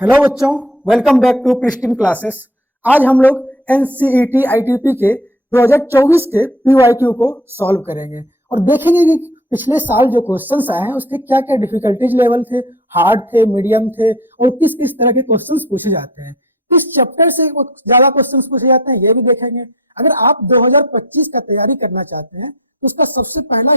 Hello बच्चों, welcome back to pristine classes. आज हम लोग एनसीईटी आईटीपी के 2024 के पीवाईक्यू को सॉल्व करेंगे और देखेंगे कि पिछले साल जो क्वेश्चंस आए हैं उसके क्या क्या डिफिकल्टीज लेवल थे, हार्ड थे, मीडियम थे और किस किस तरह के क्वेश्चंस पूछे जाते हैं, किस चैप्टर से ज्यादा क्वेश्चंस पूछे जाते हैं ये भी देखेंगे। अगर आप 2025 का तैयारी करना चाहते हैं तो उसका सबसे पहला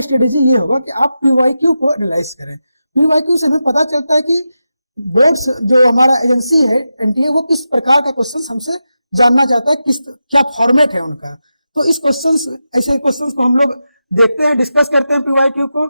स्ट्रेटेजी ये होगा कि आप पीवाईक्यू को एनालाइज करें। पीवाईक्यू से हमें पता चलता है कि बोर्ड्स जो हमारा एजेंसी है एनटीए वो किस प्रकार का क्वेश्चन हमसे जानना चाहता है, किस क्या फॉर्मेट है उनका। तो इस ऐसे क्वेश्चंस को हम लोग देखते हैं, डिस्कस करते हैं पीवाईक्यू को।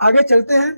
आगे चलते हैं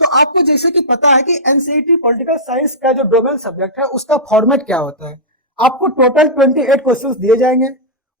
तो आपको जैसे कि पता है कि एनसीईटी पॉलिटिकल साइंस का जो डोमेन सब्जेक्ट है उसका फॉर्मेट क्या होता है। आपको टोटल 28 क्वेश्चंस दिए जाएंगे,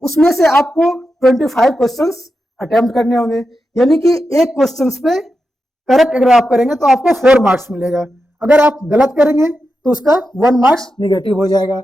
उसमें से आपको 25 क्वेश्चंस अटेम्प्ट करने होंगे, यानी कि एक क्वेश्चन पे करेक्ट अगर आप करेंगे तो आपको 4 मार्क्स मिलेगा, अगर आप गलत करेंगे तो उसका 1 मार्क्स निगेटिव हो जाएगा।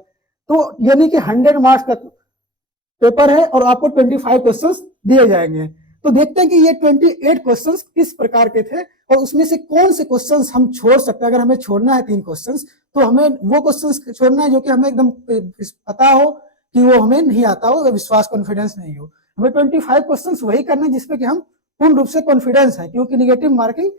तो यानी कि 100 मार्क्स का पेपर है और आपको 25 क्वेश्चंस दिए जाएंगे। तो देखते हैं कि ये 28 क्वेश्चंस किस प्रकार के थे और उसमें से कौन से क्वेश्चंस हम छोड़ सकते हैं। अगर हमें छोड़ना है 3 क्वेश्चंस तो हमें वो क्वेश्चंस छोड़ना है जो कि हमें एकदम पता हो कि वो हमें नहीं आता हो, विश्वास कॉन्फिडेंस नहीं हो। हमें 25 क्वेश्चंस वही करना है जिसपे कि हम पूर्ण रूप से कॉन्फिडेंस है, क्योंकि निगेटिव मार्किंग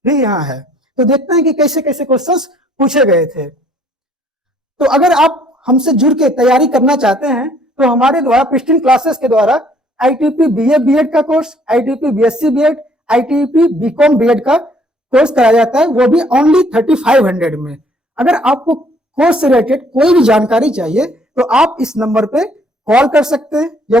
भी यहाँ है। तो देखते हैं कि कैसे कैसे क्वेश्चंस पूछे गए थे। तो अगर आप हमसे जुड़ के तैयारी करना चाहते हैं तो हमारे द्वारा प्रिस्टीन क्लासेस के द्वारा आईटीपी बीए बीएड का course, ITP BSc BEd, ITP BCom BEd का कोर्स कराया जाता है, वो भी ओनली 3500 में। अगर आपको कोर्स से रिलेटेड कोई भी जानकारी चाहिए तो आप इस नंबर पे कॉल कर सकते हैं या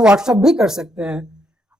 व्हाट्सएप भी कर सकते हैं।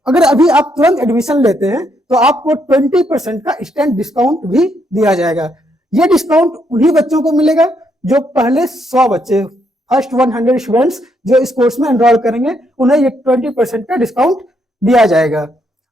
अगर अभी आप तुरंत एडमिशन लेते हैं तो आपको 20% का इंस्टेंट डिस्काउंट भी दिया जाएगा। ये डिस्काउंट उन्हीं बच्चों को मिलेगा जो पहले 100 बच्चे, फर्स्ट 100 स्टूडेंट्स जो इस कोर्स में एनरोल करेंगे उन्हें ये 20% का डिस्काउंट दिया जाएगा।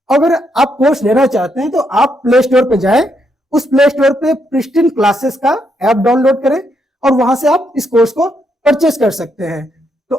अगर आप कोर्स लेना चाहते हैं तो आप प्ले स्टोर पे जाएं, उस प्ले स्टोर पे प्रिस्टीन क्लासेस का ऐप डाउनलोड करें और वहां से आप इस कोर्स को परचेस कर सकते हैं। तो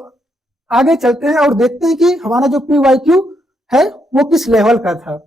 आगे चलते हैं और देखते हैं कि हमारा जो पीवाईक्यू है वो किस लेवल का था।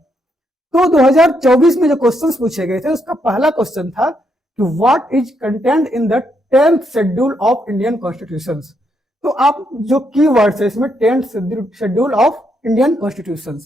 तो 2024 में जो क्वेश्चंस पूछे गए थे उसका पहला क्वेश्चन था कि what is content in the 10th schedule of Indian constitution. तो आप जो कीवर्ड्स है इसमें 10th schedule of Indian constitution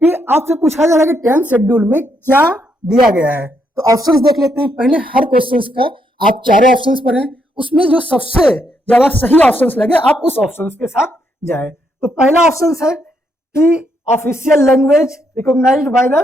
कि आपसे पूछा जा रहा है कि 10th शेड्यूल में क्या दिया गया है। तो ऑप्शंस देख लेते हैं। पहले हर क्वेश्चंस का आप चारों ऑप्शंस पढ़ें, उसमें जो सबसे ज्यादा सही ऑप्शंस लगे आप उस ऑप्शंस के साथ जाए। तो पहला ऑप्शन है कि official language recognised by the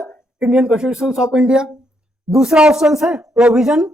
Indian constitution of India. दूसरा ऑप्शन है provision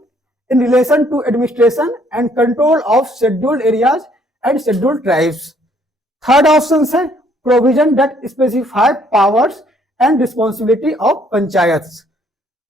in relation to administration and control of scheduled areas and scheduled tribes. Third option है provision that specify powers and responsibility of panchayats.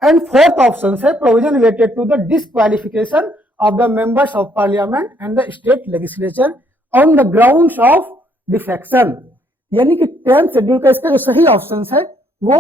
And fourth option है provision related to the disqualification of the members of parliament and the state legislature on the grounds of defection. यानी कि 10th schedule का इसका जो सही option है वो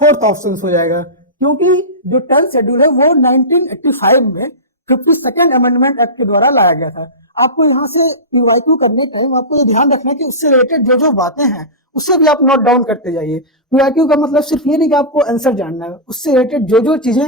fourth option हो जाएगा, क्योंकि जो 10th शेड्यूल है वो 1985 में 52nd अमेंडमेंट एक्ट के द्वारा लाया गया था। आपको यहाँ से पीवाईक्यू करने टाइम आपको ये ध्यान रखना है कि उससे रिलेटेड जो जो बातें हैं उससे भी आप नोट डाउन करते जाइए। पीवाईक्यू का मतलब सिर्फ ये नहीं कि आपको आंसर जानना है, उससे रिलेटेड जो जो चीजें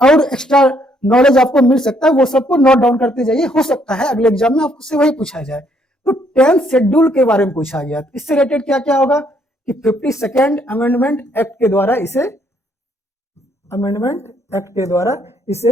और एक्स्ट्रा नॉलेज आपको मिल सकता है वो सबको नोट डाउन करते जाइए। हो सकता है अगले एग्जाम में आपको से वही पूछा जाए। तो 10th शेड्यूल के बारे में पूछा गया, इससे रिलेटेड क्या क्या होगा कि 52nd अमेंडमेंट एक्ट के द्वारा इसे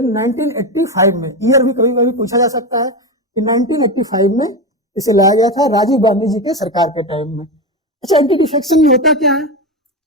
1985 में, ईयर भी कभी कभी पूछा जा सकता है कि 1985 में इसे लाया गया था राजीव गांधी जी के सरकार के टाइम में। अच्छा, एंटी डिफेक्शन में होता क्या है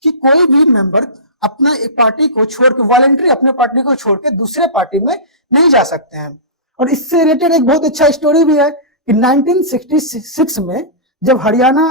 कि कोई भी मेंबर अपना एक पार्टी को छोड़ के, वॉलंटरी अपने पार्टी को छोड़ के दूसरे पार्टी में नहीं जा सकते हैं। और इससे रिलेटेड एक बहुत अच्छा स्टोरी भी है कि 1966 में जब हरियाणा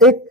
एक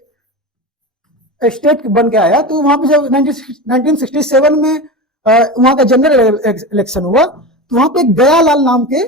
स्टेट बन के आया तो वहां पे जब 1967 में वहां का जनरल इलेक्शन हुआ तो वहां पे गयालाल नाम के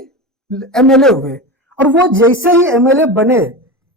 एमएलए हुए और वो जैसे ही एमएलए बने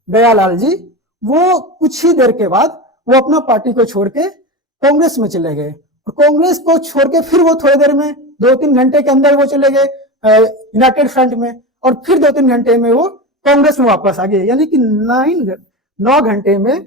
गयालाल जी, वो कुछ ही देर के बाद वो अपना पार्टी को छोड़ के कांग्रेस में चले गए और कांग्रेस को छोड़ के फिर वो थोड़ी देर में 2-3 घंटे के अंदर वो चले गए यूनाइटेड फ्रंट में और फिर 2-3 घंटे में वो कांग्रेस में वापस आ गए। यानी कि 9 घंटे में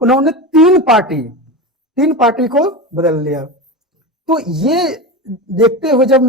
उन्होंने तीन पार्टी को बदल लिया। तो ये देखते हुए जब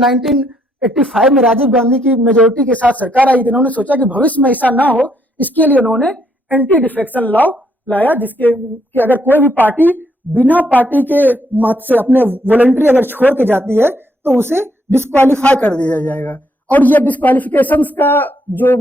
85 में राजीव गांधी की मेजोरिटी के साथ सरकार आई थी, इन्होंने सोचा कि भविष्य में ऐसा ना हो, इसके लिए उन्होंने एंटी डिफेक्शन लॉ लाया, जिसके कि अगर कोई भी पार्टी बिना पार्टी के मत से अपने वॉलंटरी अगर छोड़ के जाती है तो उसे डिस्क्वालीफाई कर दिया जाएगा। और ये डिस्क्वालिफिकेशन का जो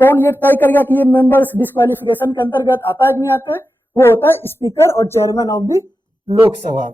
कौन ये तय करेगा कि ये मेंबर्स डिस्क्वालिफिकेशन के अंतर्गत आता है कि नहीं आता है, वो होता है स्पीकर और chairman of the Lok Sabha.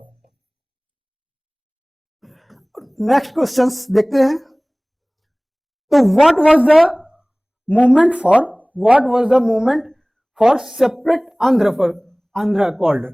Next question देखते हैं। तो what was the movement for separate Andhra called,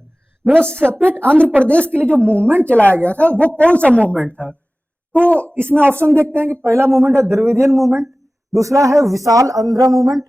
मतलब सेपरेट आंध्र प्रदेश के लिए जो मूवमेंट चलाया गया था वो कौन सा मूवमेंट था? तो इसमें ऑप्शन देखते हैं कि पहला मूवमेंट है द्रविडियन मूवमेंट, दूसरा है विशाल आंध्र मूवमेंट,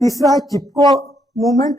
तीसरा है चिपको मूवमेंट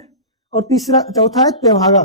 और चौथा है तेभागा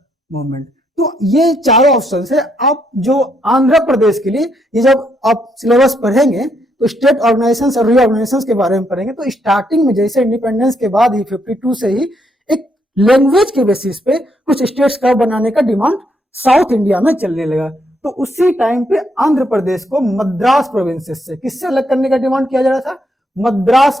मूवमेंट। तो ये चारों ऑप्शन है। आप जो आंध्र प्रदेश के लिए ये जब आप सिलेबस पढ़ेंगे तो स्टेट ऑर्गेनाइजेशन और रीऑर्गेनाइजेशन के बारे में पढ़ेंगे, तो स्टार्टिंग में जैसे इंडिपेंडेंस के बाद ही 52 से ही एक लैंग्वेज के बेसिस पे कुछ स्टेट्स का बनाने का डिमांड साउथ इंडिया में चलने लगा। तो उसी टाइम पे आंध्र प्रदेश को मद्रास प्रोविंसेस से किससे अलग करने का डिमांड किया जा रहा था? मद्रास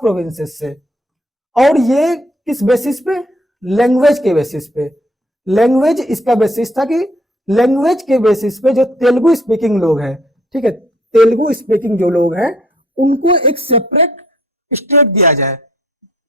प्रोविंसेस से। और ये किस बेसिस पे? लैंग्वेज के बेसिस पे। लैंग्वेज इसका बेसिस था कि लैंग्वेज के बेसिस पे जो तेलुगु स्पीकिंग लोग हैं, ठीक है, तेलुगु स्पीकिंग जो लोग हैं उनको एक सेपरेट स्टेट दिया जाए,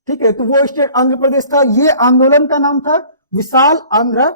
ठीक है। तो वो स्टेट आंध्र प्रदेश था। ये आंदोलन का नाम था विशाल आंध्र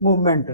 मूवमेंट।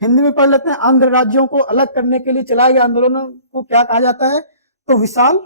हिंदी में पढ़ लेते हैं। आंध्र राज्यों को अलग करने के लिए चलाए गए आंदोलन को क्या कहा जाता है? तो विशाल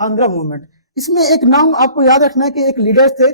आंध्र मूवमेंट। इसमें एक नाम आपको याद रखना है कि एक लीडर थे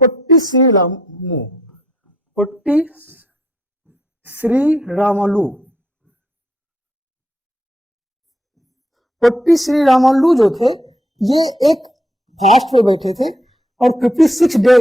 पोट्टी श्री रामालू जो थे ये एक फास्ट पे बैठे थे और 56 डे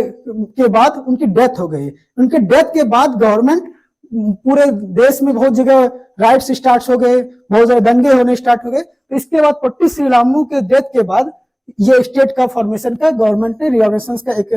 के बाद उनकी डेथ हो गई। उनके डेथ के बाद गवर्नमेंट पूरे देश में बहुत जगह राइट्स स्टार्ट हो गए, बहुत जगह दंगे होने स्टार्ट हो गए। तो इसके बाद पोट्टी श्री रामू के डेथ के बाद ये स्टेट का फॉर्मेशन का गवर्नमेंट ने रीऑर्गेनाइजेशन का एक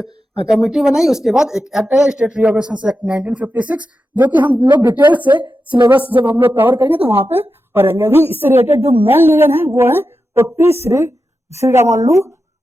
कमेटी बनाई। उसके बाद एक एक्ट आया स्टेट रीऑर्गेनाइजेशन एक्ट 1956, जो कि हम लोग डिटेल से सिलेबस जब हम लोग कवर करेंगे तो वहां पे पढ़ेंगे। अभी इससे रिलेटेड जो मेन लीडर है वो है पोट्टी श्री रामालू।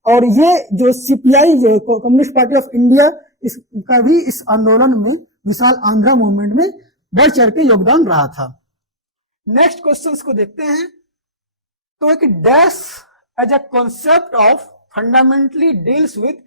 और ये जो सीपीआई जो कम्युनिस्ट पार्टी ऑफ इंडिया इसका भी इस आंदोलन में विशाल आंध्र मूवमेंट में बढ़ चढ़ के योगदान रहा था। नेक्स्ट क्वेश्चंस को देखते हैं। तो एक dash as a concept of fundamentally deals with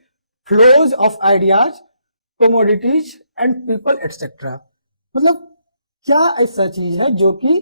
flows of ideas, commodities and people etcetera, मतलब क्या ऐसा चीज है जो कि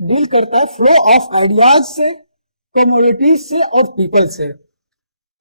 डील करता है फ्लो ऑफ आइडियाज से, कमोडिटीज से और पीपल से?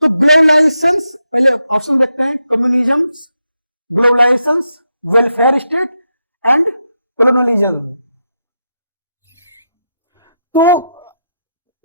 तो ग्लोबलाइजेशन, पहले ऑप्शन देखते हैं। Communism, globalisation, welfare state and colonialism. तो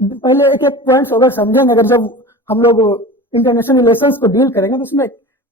पहले एक एक पॉइंट्स अगर समझेंगे, अगर जब हम लोग इंटरनेशनल रिलेशंस को डील करेंगे तो उसमें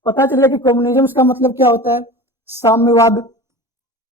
पता चलेगा कि कम्युनिज्म का मतलब क्या होता है। साम्यवाद,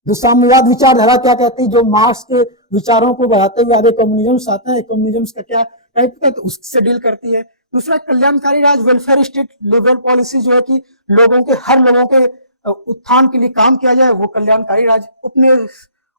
जो साम्यवाद विचारधारा क्या कहती है, जो मार्क्स के विचारों को बढ़ाते हुए आगे कम्युनिज्म आते हैं, कम्युनिज्म का क्या टाइप का, तो उससे डील करती है। दूसरा कल्याणकारी राज, वेलफेयर स्टेट, लिबरल पॉलिसी जो है कि लोगों के हर लोगों के उत्थान के लिए काम किया जाए, वो कल्याणकारी राज।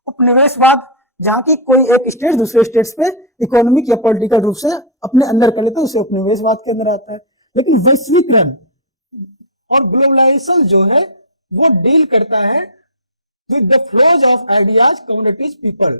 उपनिवेशवाद, जहां की कोई एक स्टेट दूसरे स्टेट्स पे इकोनॉमिक या पॉलिटिकल रूप से अपने अंदर कर लेते हैं, उसे उपनिवेशवाद के अंदर आता है। लेकिन वैश्वीकरण और ग्लोबलाइजेशन जो है वो डील करता है with the flows of ideas, communities, people.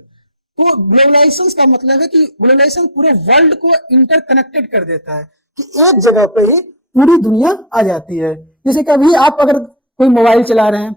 तो ग्लोबलाइजेशन का मतलब है कि ग्लोबलाइजेशन पूरे वर्ल्ड को इंटरकनेक्टेड कर देता है कि एक जगह पे ही पूरी दुनिया आ जाती है। जैसे कि अभी आप अगर कोई मोबाइल चला रहे हैं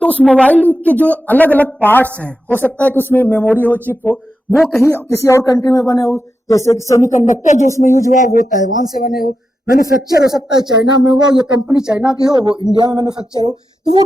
तो उस मोबाइल के जो अलग अलग पार्ट्स हैं, हो सकता है कि उसमें मेमोरी हो, चिप हो, वो कहीं किसी और कंट्री में बने हो। जैसे सेमीकंडक्टर जो इसमें यूज हुआ वो ताइवान से बने हो। मैन्युफैक्चर हो सकता है चाइना में हुआ, ये कंपनी चाइना की हो, वो इंडिया में मैन्युफैक्चर हो। तो वो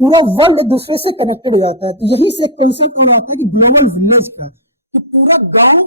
पूरा वर्ल्ड एक दूसरे से कनेक्टेड हो जाता है। तो यही से एक कॉन्सेप्ट और आता है कि ग्लोबल विलेज का, कि पूरा गांव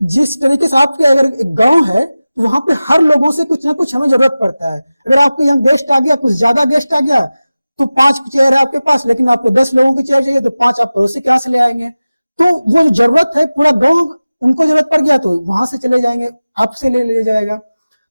जिस तरीके से आपके अगर एक गांव है तो वहां पे हर लोगों से कुछ ना कुछ हमें जरूरत पड़ता है। अगर आपके यहाँ गेस्ट आ गया, कुछ ज्यादा गेस्ट आ गया तो 5 चेयर है आपके पास, लेकिन आपको 10 लोगों की चेयर चाहिए तो 5 आप उसी कहां से ले आएंगे। तो वो जरूरत है, पूरा गांव उनको लिए पड़ गया तो वहां से चले जाएंगे, आपसे ले जाएगा।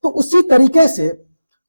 तो उसी तरीके से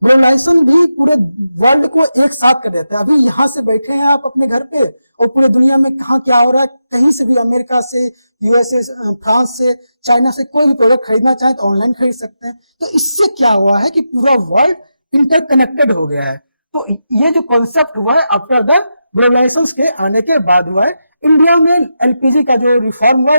ग्लोबलाइजेशन भी पूरे वर्ल्ड को एक साथ कर देता है। अभी यहाँ से बैठे हैं आप अपने घर पे और पूरे दुनिया में कहाँ क्या हो रहा है, कहीं से भी, अमेरिका से, यूएसए, फ्रांस से, चाइना से कोई भी प्रोडक्ट खरीदना चाहे तो ऑनलाइन खरीद सकते हैं। तो इससे क्या हुआ है कि पूरा वर्ल्ड इंटरकनेक्टेड हो गया है। तो ये जो कॉन्सेप्ट हुआ है आफ्टर द ग्लोबलाइजेशन के आने के बाद हुआ है। इंडिया में एलपीजी का जो रिफॉर्म हुआ है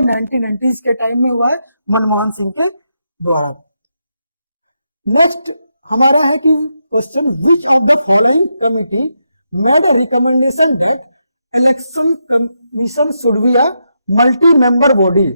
1990s के टाइम में हुआ है, मनमोहन सिंह के द्वारा। नेक्स्ट हमारा है कि question, which of the following committee made a recommendation that election commission should be a multi member body.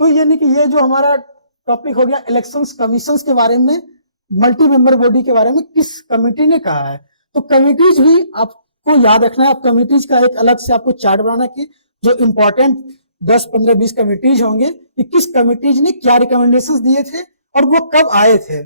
तो यानी कि ये जो हमारा टॉपिक हो गया इलेक्शंस कमीशंस के बारे में, मल्टी मेंबर बॉडी के बारे में किस कमिटी ने कहा है। तो कमिटीज भी आपको याद रखना है। आप कमिटीज का एक अलग से आपको चार्ट बनाना कि जो इंपॉर्टेंट 10, 15, 20 कमिटीज होंगे कि किस कमिटीज ने क्या रिकमेंडेशंस दिए थे और वो कब आए थे।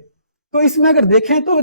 तो इसमें अगर देखें तो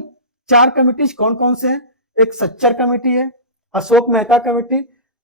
4 कमिटीज कौन कौन से हैं। एक सच्चर कमेटी है, अशोक मेहता कमेटी,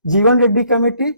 जीवन रेड्डी कमेटी,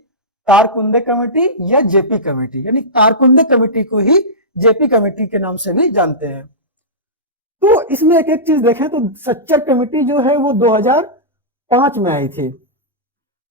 तारकुंडे कमेटी या जेपी कमेटी। यानी तारकुंडे कमेटी को ही जेपी कमेटी के नाम से भी जानते हैं। तो इसमें एक एक चीज देखें तो सच्चर कमेटी जो है वो 2005 में आई थी।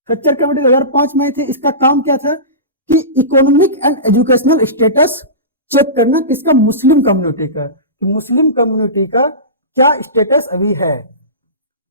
सच्चर कमेटी 2005 में आई थी। इसका काम क्या था कि economic and educational status check करना किसका, मुस्लिम कम्युनिटी का, कि मुस्लिम कम्युनिटी का क्या स्टेटस अभी है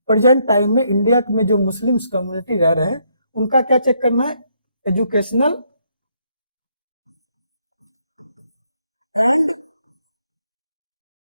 प्रेजेंट टाइम में। इंडिया में जो मुस्लिम कम्युनिटी रह रहे हैं उनका क्या चेक करना है, एजुकेशनल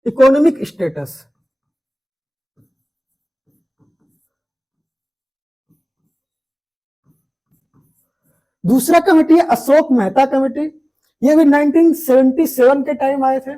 इकोनॉमिक स्टेटस। दूसरा कमेटी है अशोक मेहता कमेटी। ये भी 1977 के टाइम आए थे।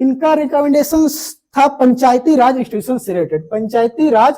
इनका रिकमेंडेशन था पंचायती राज इंस्टीट्यूशन से रिलेटेड, पंचायती राज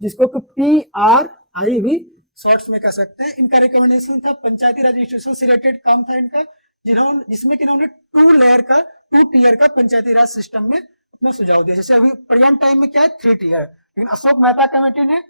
जिसको PRI भी शॉर्ट्स में कह सकते हैं। इनका रिकमेंडेशन था पंचायती राज इंस्टीट्यूशन से रिलेटेड काम था इनका, जिसमें कि इन्होंने 2 टीयर का पंचायती राज सिस्टम में अपना सुझाव दिया। जैसे अभी प्रेजेंट टाइम में क्या है 3 टीयर, लेकिन अशोक मेहता कमेटी ने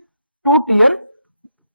2 टीयर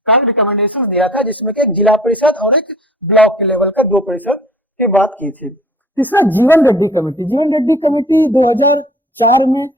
का रिकमेंडेशन दिया था, जिसमें कि एक जिला परिषद और एक ब्लॉक के लेवल का 2 परिषद की बात की थी। तीसरा जीवन रेड्डी कमेटी। जीवन रेड्डी कमेटी 2004 में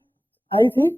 आई थी,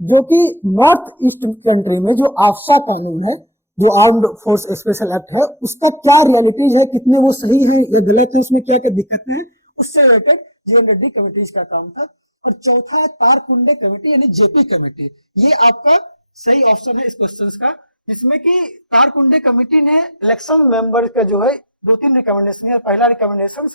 जो कि नॉर्थ ईस्ट कंट्री में जो आफ्सा कानून है, जो आर्म्ड फोर्स स्पेशल एक्ट है, उसका क्या रियलिटीज है, कितने वो सही है या गलत है, उसमें क्या क्या दिक्कतें हैं, उससे रिलेटेड जीवन रेड्डी कमेटी का काम था। और चौथा है तारकुंडे कमेटी यानी जेपी कमेटी। ये आपका सही ऑप्शन है इस क्वेश्चन का, जिसमें कि तारकुंडे कमेटी ने इलेक्शन मेंबर का जो है 2-3 रिकमेंडेशन है। पहला रिकमेंडेशन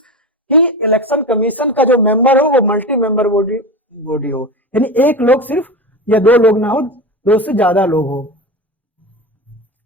कि इलेक्शन कमीशन का जो मेंबर हो वो मल्टी मेंबर बॉडी हो, यानी एक लोग सिर्फ या 2 लोग ना हो, 2 से ज्यादा लोग हो।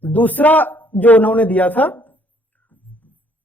दूसरा जो उन्होंने दिया था,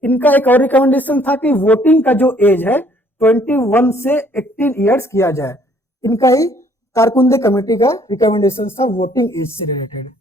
इनका एक और रिकमेंडेशन था कि वोटिंग का जो एज है 21 से 18 इयर्स किया जाए। इनका ही तारकुंडे कमेटी का रिकमेंडेशन था वोटिंग एज से रिलेटेड।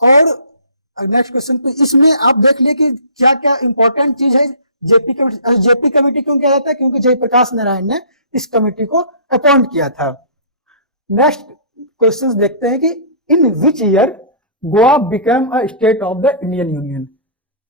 और नेक्स्ट क्वेश्चन, तो इसमें आप देख लिए कि क्या क्या इंपॉर्टेंट चीज है जेपी कमेटी। जेपी कमेटी क्यों किया जाता है, क्योंकि जयप्रकाश नारायण ने इस कमेटी को अपॉइंट किया था। नेक्स्ट क्वेश्चंस देखते हैं कि in which year Goa become a state of the Indian union.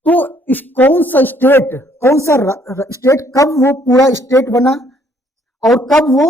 तो कौन सा स्टेट कब वो पूरा स्टेट बना और कब वो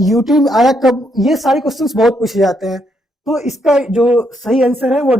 यूटी में आया, कब, ये सारे क्वेश्चंस बहुत पूछे जाते हैं। तो इसका जो सही आंसर है वो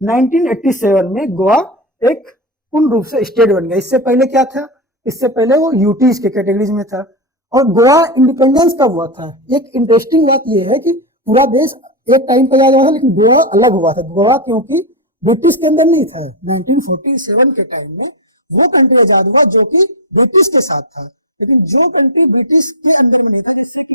1987 में गोवा एक पूर्ण रूप से स्टेट बन गया। इससे पहले क्या था, इससे पहले वो यूटीज के कैटेगरीज में था। और गोवा इंडिपेंडेंस कब हुआ था, एक इंटरेस्टिंग बात यह है कि पूरा देश एक टाइम पर आया था, लेकिन गोवा अलग हुआ था। गोवा क्योंकि ब्रिटिश के अंदर नहीं था, 1947 के टाइम में वो कंट्री आजाद हुआ जो कि ब्रिटिश के साथ था, लेकिन जो कंट्री ब्रिटिश के अंदर में नहीं था, जैसे कि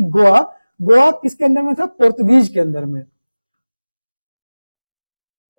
गोवा किसके अंदर में था, पोर्तुगीज के अंदर में,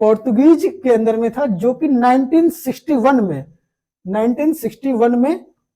पोर्तुगीज के अंदर में था, जो कि 1961 में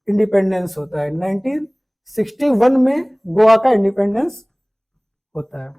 इंडिपेंडेंस होता है। 1961 में गोवा का इंडिपेंडेंस होता है।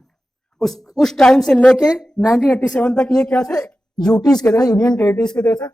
उस टाइम से लेके 1987 तक ये क्या था, यूटीज के तरह, यूनियन टेरिटरीज के तरह था।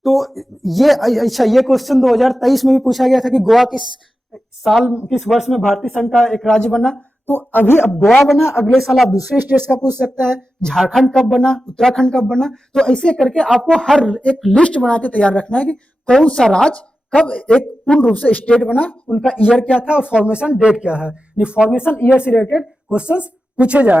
तो ये अच्छा, ये क्वेश्चन 2023 में भी पूछा गया था कि गोवा किस वर्ष में भारतीय संघ का एक राज्य बना। तो अभी अब गोवा बना, अगले साल आप दूसरे स्टेट्स का पूछ सकता है, झारखंड कब बना, उत्तराखंड कब बना। तो ऐसे करके आपको हर एक लिस्ट बना के तैयार रखना है कि कौन सा राज्य कब एक पूर्ण रूप से स्टेट बना, उनका ईयर क्या था और फॉर्मेशन डेट क्या है। फॉर्मेशन ईयर से रिलेटेड क्वेश्चंस पूछे जा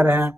रहे हैं।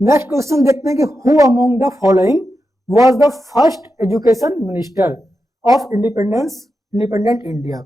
नेक्स्ट क्वेश्चन देखते हैं कि who among the following was the first education minister of independent India.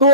तो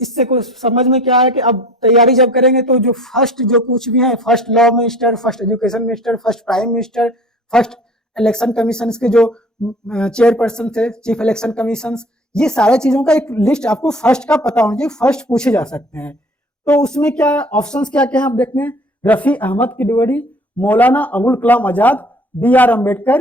इससे कुछ समझ में क्या है कि अब तैयारी जब करेंगे तो जो फर्स्ट जो कुछ भी है, first law minister, first education minister, first prime minister, first election commission के जो चेयरपर्सन थे, चीफ इलेक्शन कमीशन, ये सारे चीजों का एक लिस्ट आपको फर्स्ट का पता होना चाहिए, फर्स्ट पूछे जा सकते हैं। तो उसमें क्या ऑप्शंस क्या क्या है आप देखते हैं, रफी अहमद किदवई, मौलाना अबुल कलाम आजाद, बी आर अम्बेडकर,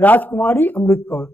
राजकुमारी अमृत कौर।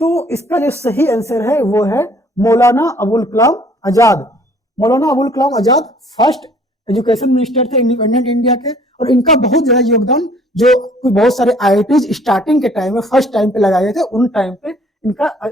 तो इसका जो सही आंसर है वो है Maulana Abul Kalam Azad. Maulana Abul Kalam Azad first education minister थे इंडिपेंडेंट इंडिया के, और इनका बहुत ज्यादा योगदान जो बहुत सारे आईआईटीज स्टार्टिंग के टाइम में फर्स्ट टाइम पे लगाए थे, उन टाइम पे इनका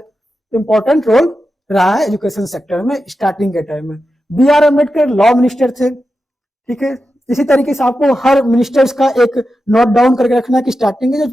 इंपॉर्टेंट रोल रहा है एजुकेशन सेक्टर में स्टार्टिंग के टाइम में। B R Ambedkar law minister थे, ठीक है। इसी तरीके से आपको हर मिनिस्टर्स का एक नोट डाउन करके रखना है कि स्टार्टिंग में जो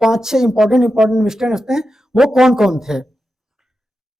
5-6 इंपॉर्टेंट मिनिस्टर होते हैं वो कौन कौन थे।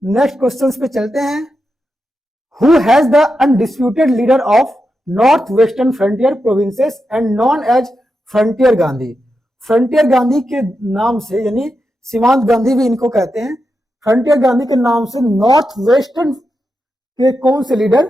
नेक्स्ट क्वेश्चन पे चलते हैं। Who has the undisputed leader of northwestern frontier provinces and known as frontier Gandhi. Frontier Gandhi के नाम से, यानी सीमांत गांधी भी इनको कहते हैं, फ्रंटियर गांधी के नाम से नॉर्थ वेस्टर्न के कौन से लीडर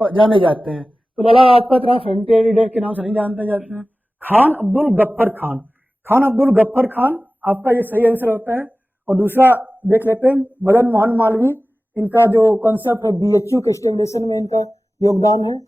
जाने जाते हैं। तो लाला लाजपत राय फ्रंटियर लीडर के नाम से नहीं जानते जाते हैं। खान अब्दुल गफ्फर खान, खान अब्दुल गफ्फर खान आपका ये सही आंसर होता है। और दूसरा देख लेते हैं, मदन मोहन मालवीय, इनका जो कॉन्सेप्ट है बीएचयू के स्टेबलेशन में इनका योगदान है,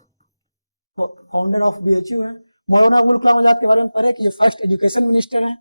तो फाउंडर ऑफ बीएचयू है। मौलाना अबुल कलाम आजाद के बारे में पढ़े कि ये फर्स्ट एजुकेशन मिनिस्टर है,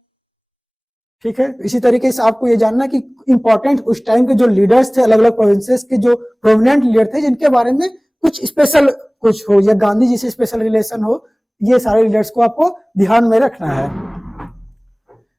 ठीक है। इसी तरीके से आपको ये जानना कि इंपॉर्टेंट उस टाइम के जो लीडर्स थे अलग अलग प्रोविंसेस के, जो प्रोमिनेंट लीडर थे जिनके बारे में कुछ स्पेशल कुछ हो या गांधी जी से स्पेशल रिलेशन हो, ये सारे लीडर्स को आपको ध्यान में रखना है।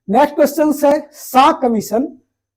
नेक्स्ट क्वेश्चन है Shah commission.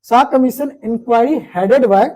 Shah commission inquiry headed by,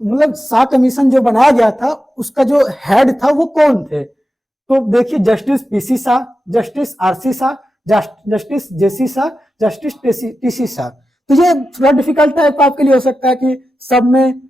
मतलब शाह कमीशन जो बनाया गया था उसका जो हेड था वो कौन थे। तो देखिए, justice P C Shah, justice R C Shah, justice J C Shah, justice T C Shah. तो ये थोड़ा डिफिकल्ट टाइप आपके लिए हो सकता है कि सब में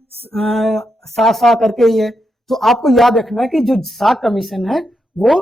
शाह शाह करके ही है। तो आपको याद रखना है कि जो शाह कमीशन है वो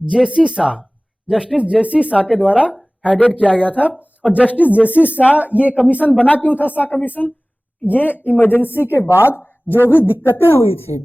जेसी शाह, जस्टिस जेसी शाह के द्वारा हेडेड किया गया था। और जस्टिस जेसी शाह, ये कमीशन बना क्यों था शाह कमीशन, ये इमरजेंसी के बाद जो भी दिक्कतें हुई थी,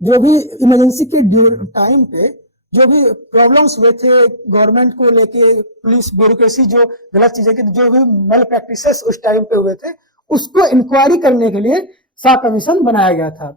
जो भी इमरजेंसी के टाइम पे जो भी प्रॉब्लम्स हुए थे गवर्नमेंट को लेके, पुलिस ब्यूरोक्रेसी जो गलत चीजें की, जो भी मल प्रैक्टिसेस उस टाइम पे हुए थे, उसको इंक्वायरी करने के लिए शाह कमीशन बनाया गया था।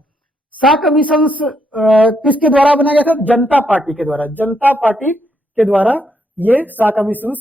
शाह कमीशन किसके द्वारा बनाया गया था, जनता पार्टी के द्वारा। जनता पार्टी के द्वारा ये शाह कमीशन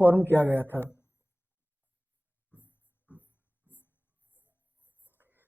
फॉर्म किया गया था।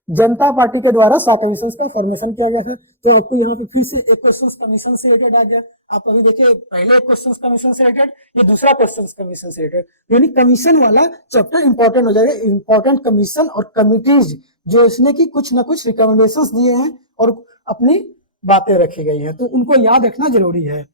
जनता पार्टी के द्वारा शाह कमीशन का फॉर्मेशन किया गया था। तो आपको यहाँ पे फिर से एक क्वेश्चन कमीशन से रिलेटेड आ गया। आप अभी देखिए, पहले एक क्वेश्चन कमीशन से रिलेटेड, ये दूसरा क्वेश्चन कमीशन से रिलेटेड, यानी कमीशन वाला चैप्टर इंपॉर्टेंट हो जाएगा। इंपॉर्टेंट कमीशन और कमिटीज जो इसने की कुछ ना कुछ रिकमेंडेशंस दिए हैं और अपनी बातें रखी गई है, तो उनको याद रखना जरूरी है।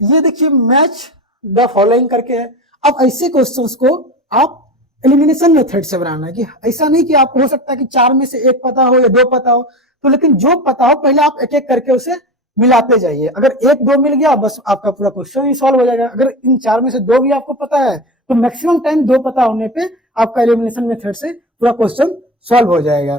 ये देखिए, मैच द फॉलोइंग करके है। अब ऐसे क्वेश्चंस को आप एलिमिनेशन मेथड से बनाना है, कि ऐसा नहीं कि आपको हो सकता है कि 4 में से 1 पता हो या 2 पता हो, तो लेकिन जो पता हो पहले आप एक एक करके उसे मिलाते जाइए। अगर 1-2 मिल गया बस आपका पूरा क्वेश्चन ही सॉल्व हो जाएगा। अगर इन 4 में से 2 भी आपको पता है तो मैक्सिमम टाइम 2 पता होने पे आपका एलिमिनेशन मेथड से पूरा क्वेश्चन सॉल्व हो जाएगा।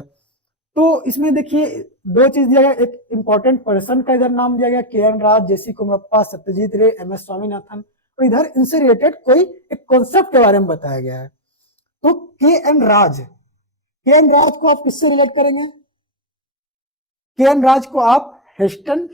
तो इसमें देखिए 2 चीज दिया गया, एक इंपॉर्टेंट पर्सन का इधर नाम दिया गया, के.एन. राज, जे.सी. कुमरप्पा, सत्यजीत रे, एम.एस. स्वामीनाथन, और इधर इनसे रिलेटेड कोई एक कॉन्सेप्ट के बारे में बताया गया है। तो के.एन. राज, के.एन. राज को आप किससे रिलेट करेंगे, के.एन. राज को आप हेस्टन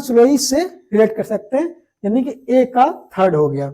स्लोई से रिलेट कर सकते हैं, यानी कि ए का थर्ड हो गया।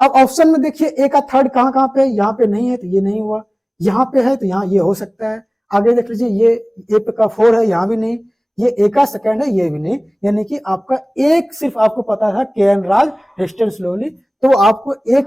अब ऑप्शन में देखिए ए का थर्ड कहां कहां पे, यहाँ पे नहीं है तो ये नहीं हुआ, यहाँ पे है तो यहाँ ये हो सकता है। आगे देख लीजिए, ये ए का 4 है, यहाँ भी नहीं, ये ए का सेकंड है, ये भी नहीं, यानी कि आपका एक सिर्फ आपको पता था के.एन. राज, हेस्टन स्लोई, तो आपको एक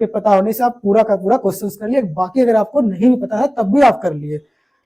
के पता होने से आप पूरा का पूरा क्वेश्चन कर लिए। बाकी अगर आपको नहीं भी पता है तब भी आप कर लिए।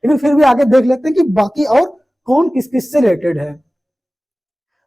लेकिन फिर भी आगे देख लेते हैं कि बाकी और कौन किस किस से रिलेटेड है।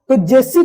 तो जेसी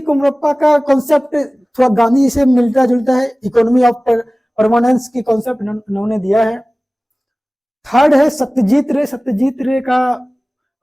कुमरप्पा का कॉन्सेप्ट थोड़ा गांधी जी से मिलता जुलता है, इकोनॉमी ऑफ परमानेंस की कॉन्सेप्ट इन्होंने दिया है। थर्ड है सत्यजीत रे का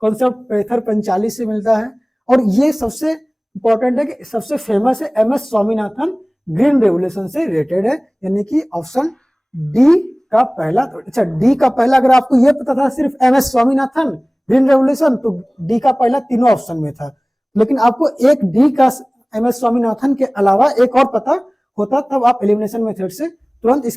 कॉन्सेप्ट पेथर पंचाली से मिलता है। और ये सबसे इंपॉर्टेंट है कि सबसे फेमस है MS स्वामीनाथन ग्रीन रेवोल्यूशन से रिलेटेड है, यानी कि ऑप्शन डी का पहला। अच्छा, डी का पहला अगर आपको ये पता था सिर्फ MS स्वामीनाथन ग्रीन रेवोल्यूशन, तो डी का पहला तीनों ऑप्शन में था। लेकिन आपको एक डी का MS स्वामीनाथन के अलावा एक और पता होता, तब आप एलिमिनेशन मेथड से तुरंत इस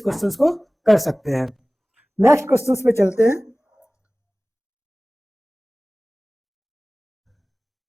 क्वेश्चन को कर सकते हैं। नेक्स्ट क्वेश्चन पे चलते हैं।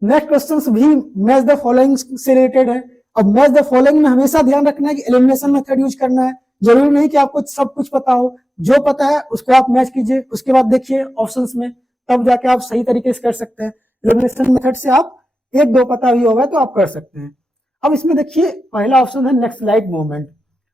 नेक्स्ट क्वेश्चन भी मैच द फॉलोइंग से रिलेटेड है। अब मैच द फॉलोइंग में हमेशा ध्यान रखना है कि एलिमिनेशन मेथड यूज करना है। जरूरी नहीं कि आपको सब कुछ पता हो, जो पता है उसको आप मैच कीजिए, उसके बाद देखिए ऑप्शंस में, तब जाके आप सही तरीके से कर सकते हैं। एलिमिनेशन मेथड से आप एक दो पता भी होगा तो आप कर सकते हैं। अब इसमें देखिए पहला ऑप्शन है नक्सलाइट मूवमेंट।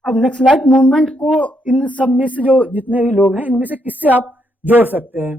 अब नक्सलाइट मूवमेंट को इन सब में से जो जितने भी लोग हैं इनमें से किससे आप जोड़ सकते हैं?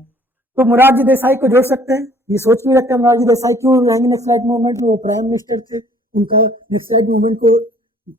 तो मोरारजी देसाई को जोड़ सकते हैं। ये सोच के रखते हैं मोरारजी देसाई क्यों रहेंगे नक्सलाइट मूवमेंट में, वो प्राइम मिनिस्टर थे, उनका नक्सलाइट मूवमेंट को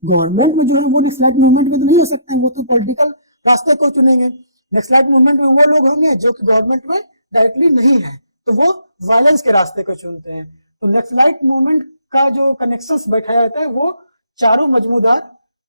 गवर्नमेंट में जो है वो नक्सलाइट मूवमेंट में तो नहीं हो सकते हैं, वो तो पॉलिटिकल रास्ते को चुनेंगे। नक्सलाइट मूवमेंट में वो लोग होंगे जो कि गवर्नमेंट में डायरेक्टली नहीं है, तो वो वायलेंस के रास्ते को चुनते हैं। तो नक्सलाइट मूवमेंट का जो कनेक्शंस बैठाया जाता है वो चारू मजमूदार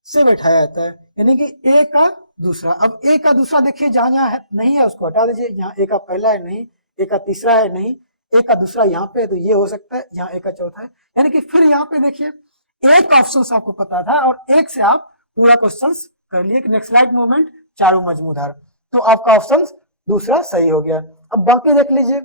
से बैठाया जाता है, यानी कि ए का दूसरा। अब ए का दूसरा देखिए जहां जहां नहीं है उसको हटा दीजिए। यहाँ ए का पहला है नहीं, ए का तीसरा है नहीं, ए का दूसरा यहाँ पे है तो ये हो सकता है, यहाँ ए का चौथा है। यानी कि फिर यहाँ पे देखिए एक ऑप्शन आपको पता था और एक से आप पूरा क्वेश्चन कर लिए कि नक्सलाइट मूवमेंट चारू मजमूदार, तो आपका ऑप्शन दूसरा सही हो गया। अब बाकी देख लीजिए,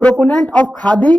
proponent of khadi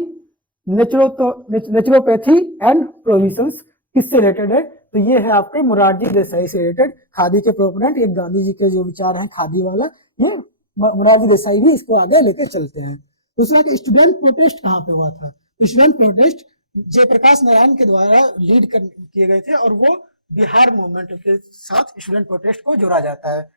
naturopathy and provisions किससे रिलेटेड है? तो ये है आपके मोरारजी देसाई से रिलेटेड। खादी के प्रोपोनेंट, ये गांधी जी के जो विचार हैं खादी वाला, ये मोरारजी देसाई भी इसको आगे लेके चलते हैं। दूसरा कि स्टूडेंट प्रोटेस्ट कहाँ पे हुआ था? स्टूडेंट प्रोटेस्ट जयप्रकाश नारायण के द्वारा लीड किए गए थे और वो बिहार मूवमेंट के साथ स्टूडेंट प्रोटेस्ट को जोड़ा जाता है।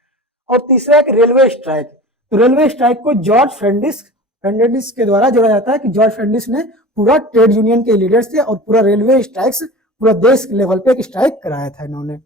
और तीसरा एक रेलवे स्ट्राइक, तो रेलवे स्ट्राइक को जॉर्ज फर्नांडिस के द्वारा जोड़ा जाता है कि जॉर्ज फर्नांडिस ने पूरा ट्रेड यूनियन के लीडर्स थे और पूरा रेलवे स्ट्राइक्स पूरा देश लेवल पे एक स्ट्राइक कराया था इन्होंने।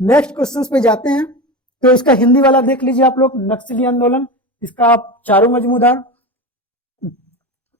नेक्स्ट क्वेश्चन पे जाते हैं। तो इसका हिंदी वाला देख लीजिए आप लोग, नक्सली आंदोलन, इसका आप चारू मजमूदार,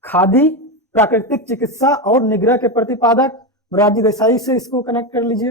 खादी, प्राकृतिक चिकित्सा और निग्रह के प्रतिपादक मोरारजी देसाई से इसको कनेक्ट कर लीजिए।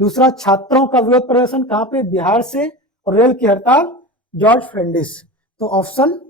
दूसरा छात्रों का विरोध प्रदर्शन कहाँ पे? बिहार से, और रेल की हड़ताल जॉर्ज फर्नांडिस। तो ऑप्शन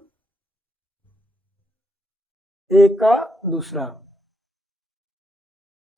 ए का दूसरा,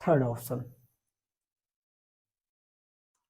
थर्ड ऑप्शन।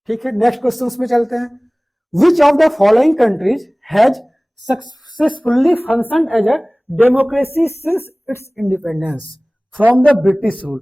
ठीक है, नेक्स्ट क्वेश्चन में चलते हैं। Which of the following countries has successfully functioned as a democracy since its independence from the British rule?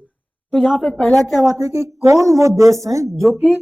तो यहाँ पे पहला क्या बात है कि कौन वो देश हैं जो कि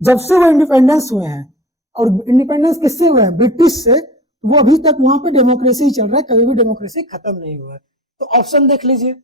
जब से वो इंडिपेंडेंस हुए हैं, और इंडिपेंडेंस किससे हुए हैं? ब्रिटिश से, वो अभी तक वहां पे डेमोक्रेसी ही चल रहा है, कभी भी डेमोक्रेसी खत्म नहीं हुआ है। तो ऑप्शन देख लीजिए।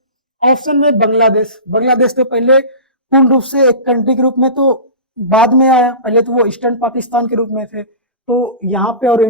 ऑप्शन में बांग्लादेश तो पहले पूर्ण रूप से एक कंट्री के रूप में तो बाद में आया, पहले तो वो ईस्टर्न पाकिस्तान के रूप में थे। तो यहाँ पे और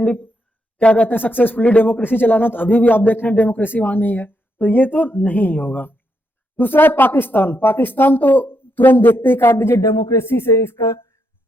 क्या कहते हैं सक्सेसफुली डेमोक्रेसी चलाना, तो अभी भी आप देख रहे हैं डेमोक्रेसी वहां नहीं है, तो ये तो नहीं होगा। दूसरा है पाकिस्तान तो तुरंत देखते ही काट दीजिए, डेमोक्रेसी से इसका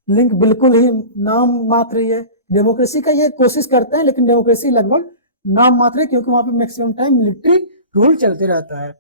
लिंक बिल्कुल ही नाम मात्र ही है। डेमोक्रेसी का ये कोशिश करते हैं लेकिन डेमोक्रेसी लगभग नाम मात्र है, क्योंकि वहां पे मैक्सिमम टाइम मिलिट्री रूल चलते रहता है।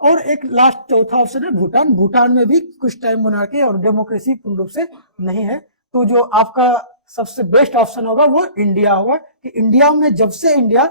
और एक लास्ट चौथा ऑप्शन है भूटान में भी कुछ टाइम मोनार्की और डेमोक्रेसी पूर्ण रूप से नहीं है। तो जो आपका सबसे बेस्ट ऑप्शन होगा वो इंडिया होगा, कि इंडिया में जब से इंडिया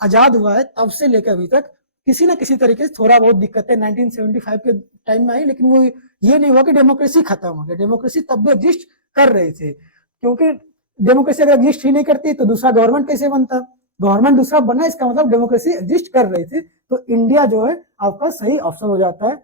आजाद हुआ है तब से लेकर अभी तक किसी ना किसी तरीके से थोड़ा बहुत दिक्कतें 1975 के टाइम में आई, लेकिन वो ये नहीं हुआ कि डेमोक्रेसी खत्म हो गया। डेमोक्रेसी तब भी एग्जिस्ट कर रही थी, क्योंकि डेमोक्रेसी अगर एग्जिस्ट ही नहीं करती तो दूसरा गवर्नमेंट कैसे बनता? गवर्नमेंट दूसरा बना, इसका मतलब डेमोक्रेसी एग्जिस्ट कर रही थी। तो इंडिया जो है आपका सही ऑप्शन हो जाता है।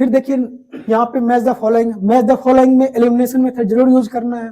फिर देखिए यहाँ पे मैच द फॉलोइंग में एलिमिनेशन मेथड जरूर यूज करना है।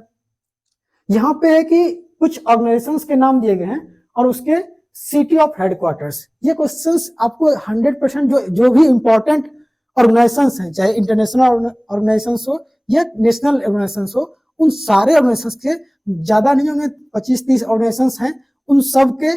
यहाँ पे है कि कुछ ऑर्गेनाइजेशंस के नाम दिए गए हैं और उसके सिटी ऑफ हेडक्वार्टर्स। ये क्वेश्चंस आपको 100% जो भी इंपॉर्टेंट ऑर्गेनाइजेशंस हैं, चाहे इंटरनेशनल ऑर्गेनाइजेशंस हो या नेशनल ऑर्गेनाइजेशंस हो, उन सारे ऑर्गेनाइजेशंस के ज्यादा नहीं होंगे, 25-30 ऑर्गेनाइजेशंस हैं, उन सब के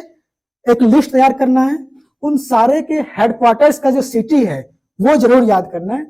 एक लिस्ट तैयार करना है। उन सारे के हेडक्वार्टर्स का जो सिटी है वो जरूर याद करना है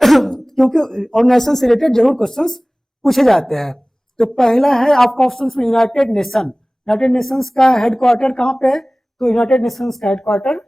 क्योंकि ऑर्गेनाइजेशन से रिलेटेड जरूर क्वेश्चंस पूछे जाते हैं। तो पहला है आपका ऑप्शन में यूनाइटेड नेशन। यूनाइटेड नेशंस का हेडक्वार्टर कहाँ पे है? तो यूनाइटेड नेशंस का हेडक्वार्टर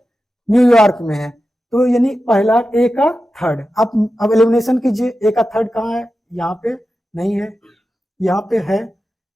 न्यूयॉर्क में है। तो यानी पहला ए का थर्ड। आप अब एलिमिनेशन कीजिए, ए का थर्ड कहाँ है? यहाँ पे नहीं है, यहाँ पे है।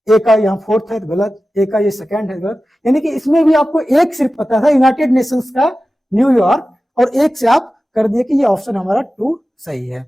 ए का यहाँ फोर्थ है, गलत। ए का ये सेकंड है, गलत। यानी कि इसमें भी आपको एक सिर्फ पता था यूनाइटेड नेशंस का न्यूयॉर्क, और एक से आप कर दिए कि ये ऑप्शन हमारा 2 सही है।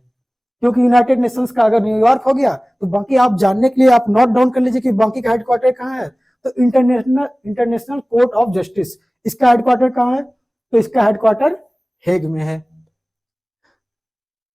क्योंकि यूनाइटेड नेशंस का अगर न्यूयॉर्क हो गया तो बाकी आप जानने के लिए आप नोट डाउन कर लीजिए कि बाकी का हेडक्वार्टर कहाँ है। तो इंटरनेशनल कोर्ट ऑफ जस्टिस, इसका हेडक्वार्टर कहाँ है? तो इसका हेडक्वार्टर हेग में है।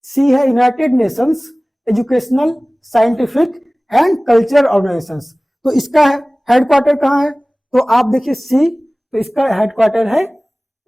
सी है United Nations educational, scientific and cultural organisations. तो इसका हेडक्वार्टर कहाँ है? तो आप देखिए सी, तो इसका हेडक्वार्टर है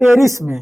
पेरिस में।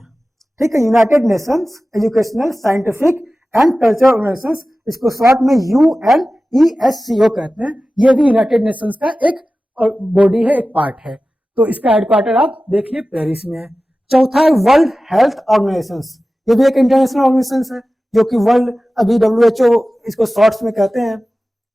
ठीक है, United Nations educational, scientific and cultural organisations, इसको शॉर्ट में UNESCO कहते हैं। ये भी यूनाइटेड नेशंस का एक बॉडी है, एक पार्ट है। तो इसका हेडक्वार्टर आप देखिए पेरिस में है। चौथा है वर्ल्ड हेल्थ ऑर्गेनाइजेशन। ये भी एक इंटरनेशनल ऑर्गेनाइजेशन है जो कि वर्ल्ड, अभी WHO इसको शॉर्ट्स में कहते हैं।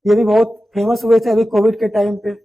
ये भी बहुत फेमस हुए थे अभी कोविड के टाइम पे।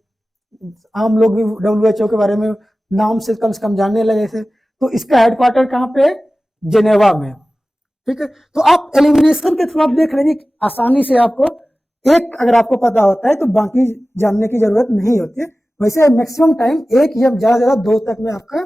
आम लोग भी WHO के बारे में नाम से कम जानने लगे थे। तो इसका हेडक्वार्टर कहाँ पे है? जेनेवा में। ठीक है, तो आप एलिमिनेशन के थ्रू आप देख रहे हैं आसानी से आपको एक अगर आपको पता होता है तो बाकी जानने की जरूरत नहीं होती है। वैसे मैक्सिमम टाइम एक या ज्यादा 2 तक में आपका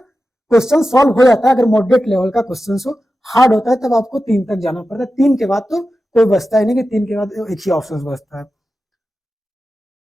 क्वेश्चन सॉल्व हो जाता है। अगर मॉडरेट लेवल का क्वेश्चन हो, हार्ड होता है तब आपको 3 तक जाना पड़ता है। 3 के बाद तो कोई बचता ही नहीं कि 3 के बाद एक ही ऑप्शन बचता है।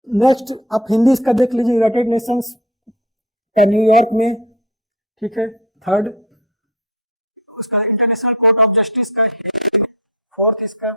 नेक्स्ट आप हिंदी इसका देख लीजिए, यूनाइटेड नेशंस का न्यूयॉर्क में। ठीक है, थर्ड उसका इंटरनेशनल कोर्ट ऑफ जस्टिस का, फोर्थ इसका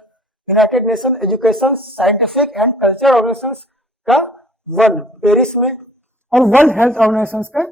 United Nation education, scientific and cultural organisations का 1 पेरिस में, और वर्ल्ड हेल्थ ऑर्गेनाइजेशन का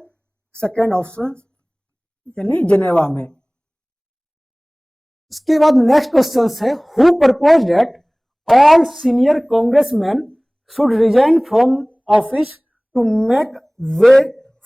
सेकेंड ऑप्शन यानी जेनेवा में। इसके बाद नेक्स्ट क्वेश्चन है, who propose that all senior Congressman should resign from office to make way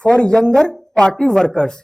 for younger party workers.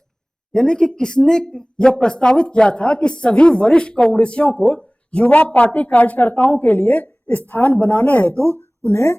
यानी कि किसने यह प्रस्तावित किया था कि सभी वरिष्ठ कांग्रेसियों को युवा पार्टी कार्यकर्ताओं के लिए स्थान बनाने हेतु उन्हें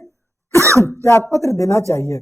त्यागपत्र देना चाहिए।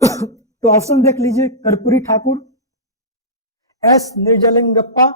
तो ऑप्शन देख लीजिए, कर्पूरी ठाकुर, एस निर्जलिंगप्पा,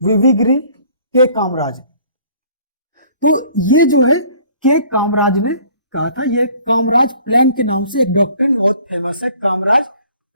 वीवी गिरी, के कामराज। तो ये जो है के कामराज ने कहा था। ये कामराज प्लान के नाम से एक डॉक्टर बहुत फेमस है, कामराज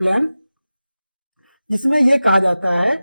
प्लान, जिसमें ये कहा जाता है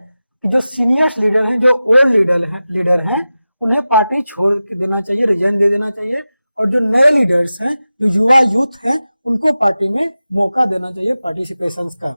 कि जो सीनियर लीडर हैं, जो ओल्ड लीडर हैं, उन्हें पार्टी छोड़ देना चाहिए, रिजाइन दे देना चाहिए, और जो नए लीडर्स हैं, जो युवा यूथ हैं, उनको पार्टी में मौका देना चाहिए पार्टिसिपेशन का।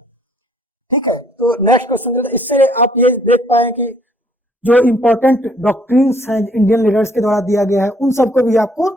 ठीक है, तो नेक्स्ट क्वेश्चन, इससे आप ये देख पाए कि जो इंपॉर्टेंट डॉक्ट्रिन्स हैं इंडियन लीडर्स के द्वारा दिया गया है, उन सबको भी आपको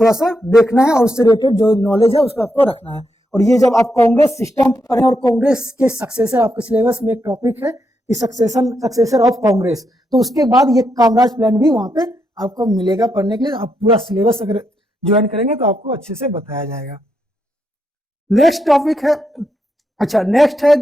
थोड़ा सा देखना है, और उससे रिलेटेड जो नॉलेज है उसको आपको रखना है। और ये जब आप कांग्रेस सिस्टम पढ़ें, और कांग्रेस के सक्सेसर, आपके सिलेबस में एक टॉपिक है कि सक्सेसर ऑफ कांग्रेस, तो उसके बाद ये कामराज प्लान भी वहां पे आपको मिलेगा पढ़ने के लिए। आप पूरा सिलेबस अगर ज्वाइन करेंगे तो आपको अच्छे से बताया जाएगा। नेक्स्ट टॉपिक है, अच्छा नेक्स्ट है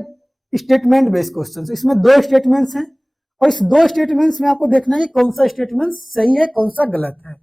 स्टेटमेंट बेस्ड क्वेश्चन। इसमें 2 स्टेटमेंट्स हैं, और इस 2 स्टेटमेंट्स में आपको देखना है कौन सा स्टेटमेंट सही है, कौन सा गलत है।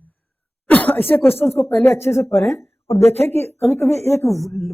ऐसे क्वेश्चंस को पहले अच्छे से पढ़ें और देखें कि कभी कभी एक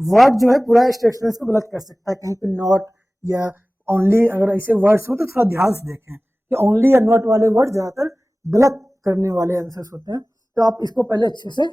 वर्ड जो है पूरा स्टेटमेंट को गलत कर सकता है, कहीं पे नॉट या ओनली, अगर ऐसे वर्ड्स हो तो थोड़ा ध्यान से देखें कि ओनली या नॉट वाले वर्ड ज्यादातर गलत करने वाले आंसर्स होते हैं। तो आप इसको पहले अच्छे से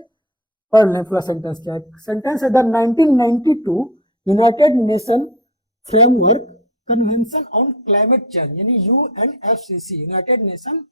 पढ़ लें पूरा सेंटेंस क्या है। सेंटेंस है, the 1992 United nation framework convention on climate change, यानी UNFCC, United nation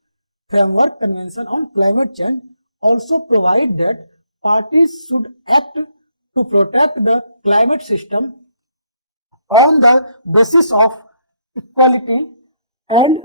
framework convention on climate change, also provide that parties should act to protect the climate system on the basis of equality and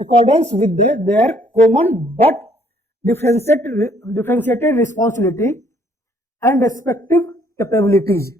accordance with their common but differentiated responsibility and respective capabilities.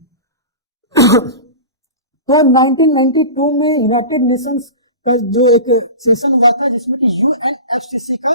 तो 1992 में United Nations का जो एक session हुआ था जिसमें कि UNFCC का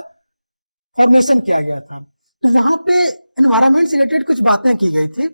फॉर्मेशन किया गया था, तो वहां पे एनवायरमेंट से रिलेटेड कुछ बातें की गई थी।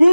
कि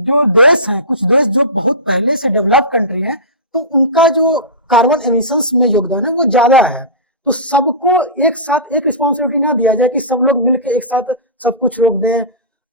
जो देश हैं, कुछ देश जो बहुत पहले से डेवलप कंट्री है, तो उनका जो कार्बन एमिशंस में योगदान है वो ज्यादा है। तो सबको एक साथ एक रिस्पॉन्सिबिलिटी ना दिया जाए कि सब लोग मिलकर एक साथ सब कुछ रोक दें,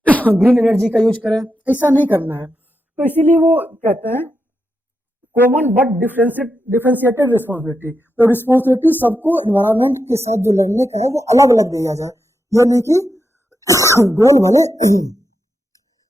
ग्रीन एनर्जी का यूज करें, ऐसा नहीं करना है। तो इसीलिए वो कहते हैं कॉमन बट डिफरेंशिएटेड रिस्पॉन्सिबिलिटी। तो रिस्पॉन्सिबिलिटी सबको एनवायरमेंट के साथ जो लड़ने का है वो अलग अलग दिया जाए, ये नहीं कि गोल भले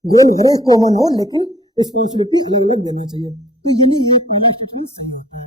गोल भले कॉमन हो लेकिन रिस्पॉन्सिबिलिटी अलग अलग देना चाहिए। तो ये नहीं, ये पहला स्टेटमेंट सही होता है।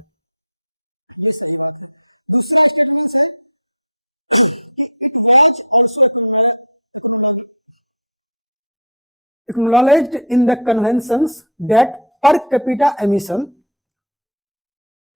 Acknowledged in the conventions that per capita emission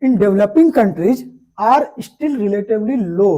in developing countries are still relatively low।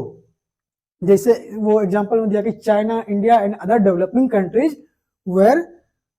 जैसे वो एग्जांपल में दिया कि China, India and other developing countries were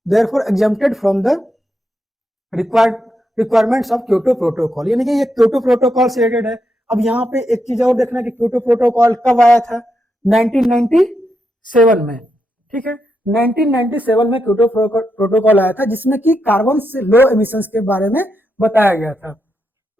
therefore exempted from the requirements of Kyoto protocol, यानी कि ये Kyoto protocol से related है। अब यहाँ पे एक चीज और देखना कि क्योटो प्रोटोकॉल कब आया था, 1997 में, ठीक है। 1997 में क्योटो प्रोटोकॉल आया था जिसमें कि कार्बन से लो एमिशंस के बारे में बताया गया था।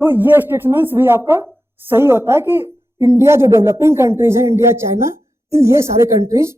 तो ये स्टेटमेंट्स भी आपका सही होता है कि इंडिया जो डेवलपिंग कंट्रीज है, इंडिया, चाइना, ये सारे कंट्रीज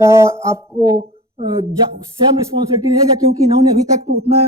का आपको सेम रिस्पॉन्सिबिलिटी रहेगा, क्योंकि इन्होंने अभी तक तो उतना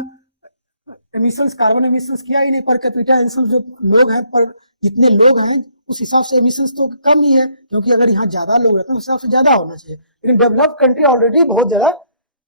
एमिशंस, कार्बन एमिशंस किया ही नहीं। पर कैपिटा एमिशंस जो लोग हैं, पर जितने लोग हैं उस हिसाब से एमिशंस तो कम ही है, क्योंकि अगर यहाँ ज्यादा लोग रहते हैं उस हिसाब से ज्यादा होना चाहिए। लेकिन डेवलप्ड कंट्री ऑलरेडी बहुत ज्यादा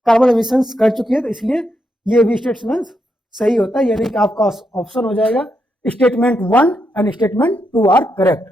कार्बन एमिशंस कर चुकी है, तो इसलिए ये भी स्टेटमेंट सही होता है, यानी कि आपका ऑप्शन हो जाएगा statement 1 and statement 2 are correct.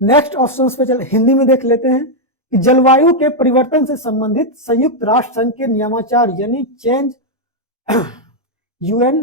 Next option पे चल हिंदी में देख लेते हैं कि जलवायु के परिवर्तन से संबंधित संयुक्त राष्ट्र संघ के नियमाचार यानी change UN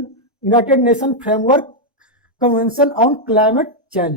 United nation framework convention on climate change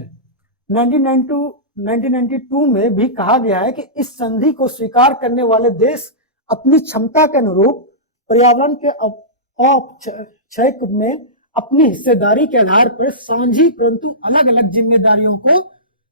1992 में भी कहा गया है कि इस संधि को स्वीकार करने वाले देश अपनी क्षमता के अनुरूप पर्यावरण के अपक्षय में अपनी हिस्सेदारी के आधार पर साझी परंतु अलग अलग जिम्मेदारियों को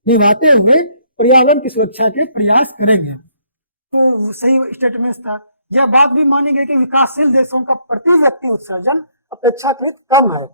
निभाते हुए पर्यावरण की सुरक्षा के प्रयास करेंगे। तो सही स्टेटमेंट था। यह बात भी मानी गई कि विकासशील देशों का प्रति व्यक्ति उत्सर्जन अपेक्षाकृत कम है।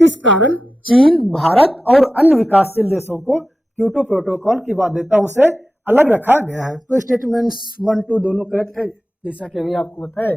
इस कारण चीन, भारत और अन्य विकासशील देशों को क्योटो प्रोटोकॉल की बाध्यताओं से अलग रखा गया है। तो स्टेटमेंट्स 1, 2 दोनों करेक्ट है, जैसा कि अभी आपको बताया।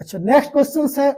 अच्छा, नेक्स्ट क्वेश्चन है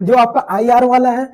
जो आपका आईआर वाला है,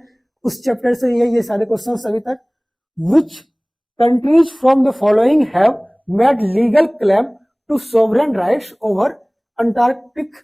उस चैप्टर से ये सारे क्वेश्चन अभी तक। Which countries from the following have made legal claim to sovereign rights over Antarctic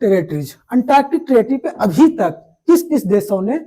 territories. Antarctic territory पे अभी तक किस किस देशों ने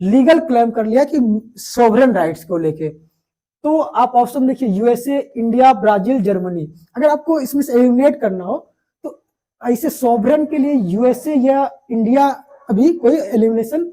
लीगल क्लेम कर लिया कि सोवरेन राइट्स को लेके? तो आप ऑप्शन देखिए, यूएसए, इंडिया, ब्राजील, जर्मनी। अगर आपको इसमें से एलिमिनेट करना हो तो ऐसे सोवरेन के लिए यूएसए या इंडिया अभी कोई एलिमिनेशन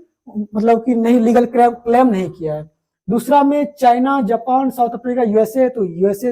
मतलब कि नहीं, लीगल क्लेम नहीं किया है। दूसरा में China, Japan, south Africa, USA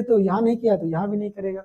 तो यहाँ नहीं किया, तो यहाँ भी नहीं करेगा।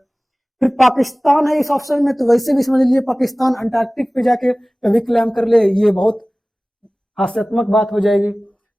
फिर पाकिस्तान है इस ऑप्शन में, तो वैसे भी समझ लीजिए पाकिस्तान अंटार्कटिक पे जाके कभी क्लेम कर ले, ये बहुत हास्यात्मक बात हो जाएगी।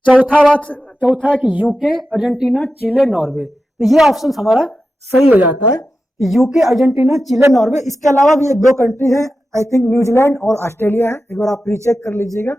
चौथा है कि यूके, अर्जेंटीना, चिले, नॉर्वे। तो ये ऑप्शन हमारा सही हो जाता है, यूके, अर्जेंटीना, चिले, नॉर्वे। इसके अलावा भी एक दो कंट्री है, आई थिंक न्यूजीलैंड और ऑस्ट्रेलिया है, एक बार आप रीचेक कर लीजिएगा।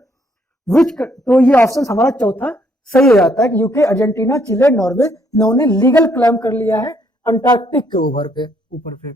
तो ये ऑप्शन हमारा चौथा सही हो जाता है कि यूके, अर्जेंटीना, चिले, नॉर्वे, इन्होंने लीगल क्लेम कर लिया है अंटार्कटिक के ऊपर पे।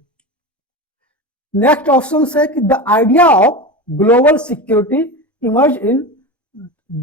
नेक्स्ट ऑप्शन है कि the idea of global security emerge in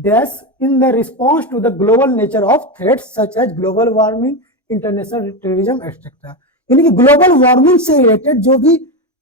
dash in the response to the global nature of threats such as global warming, international terrorism etcetera. यानी कि ग्लोबल वार्मिंग से रिलेटेड जो भी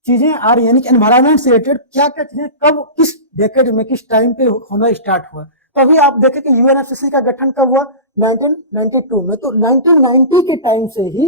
चीजें आ रही है, यानी कि एनवायरमेंट से रिलेटेड क्या क्या चीजें कब, किस डेकेड में, किस टाइम पे होना स्टार्ट हुआ। तो अभी आप देखें कि यूएनएफसीसी का गठन कब हुआ, 1992 में। तो 1990 के टाइम से ही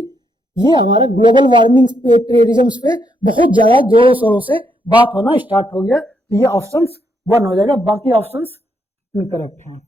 ये हमारा ग्लोबल वार्मिंग पे, टेररिज्म पे बहुत ज्यादा जोरों शोरों से बात होना स्टार्ट हो गया। तो ये ऑप्शन 1 हो जाएगा, बाकी ऑप्शन इनकरेक्ट हैं।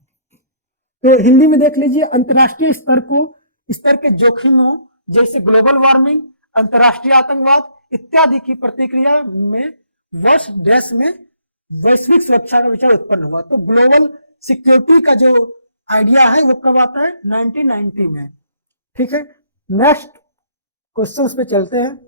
तो हिंदी में देख लीजिए, अंतरराष्ट्रीय स्तर के जोखिमों जैसे ग्लोबल वार्मिंग, अंतरराष्ट्रीय आतंकवाद इत्यादि की प्रतिक्रिया में वर्ष देश में वैश्विक सुरक्षा का विचार उत्पन्न हुआ। तो ग्लोबल सिक्योरिटी का जो आइडिया है वो कब आता है, 1990 में। ठीक है, नेक्स्ट क्वेश्चन पे चलते हैं।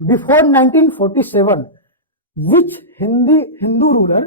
Before 1947 which Hindu ruler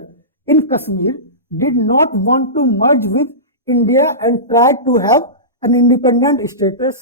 in Kashmir did not want to merge with India and tried to have an independent status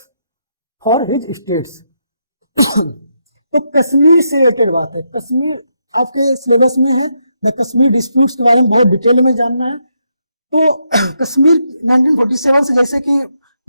for his states. तो कश्मीर से रिलेटेड बात है, कश्मीर आपके सिलेबस में है, मैं कश्मीर डिस्प्यूट्स के बारे में बहुत डिटेल में जानना है। तो कश्मीर 1947 से, जैसे कि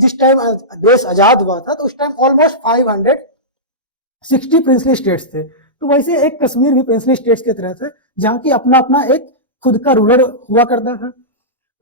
जिस टाइम देश आजाद हुआ था तो उस टाइम ऑलमोस्ट 560 प्रिंसली स्टेट्स थे, तो वैसे एक कश्मीर भी प्रिंसली स्टेट्स की तरह थे जहां की अपना अपना एक खुद का रूलर हुआ करता था।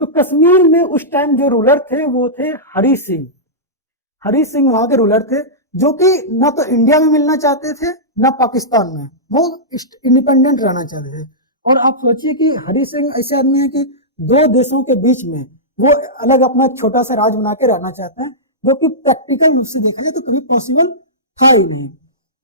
तो कश्मीर में उस टाइम जो रूलर थे वो थे हरी सिंह। हरी सिंह वहां के रूलर थे जो कि ना तो इंडिया में मिलना चाहते थे ना पाकिस्तान में, वो इंडिपेंडेंट रहना चाहते थे। और आप सोचिए कि हरी सिंह ऐसे आदमी है कि दो देशों के बीच में वो अलग अपना छोटा सा राज बना के रहना चाहते हैं, जो कि प्रैक्टिकल रूप से देखा जाए तो कभी पॉसिबल था ही नहीं।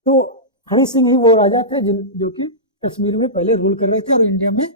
तो हरी सिंह ही वो राजा थे जो कि कश्मीर में पहले रूल कर रहे थे और इंडिया में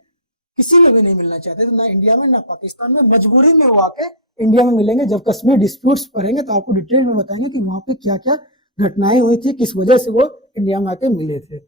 किसी में भी नहीं मिलना चाहते थे, ना इंडिया में ना पाकिस्तान में। मजबूरी में वो आके इंडिया में मिलेंगे। जब कश्मीर डिस्प्यूट्स पढ़ेंगे तो आपको डिटेल में बताएंगे कि वहां पे क्या क्या घटनाएं हुई थी, किस वजह से वो इंडिया में आके मिले थे।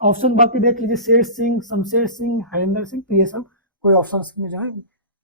ऑप्शन बाकी देख लीजिए, शेर सिंह, शमशेर सिंह, हरिंदर सिंह, तो ये सब कोई ऑप्शन में जो है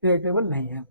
रिलेटेबल नहीं है।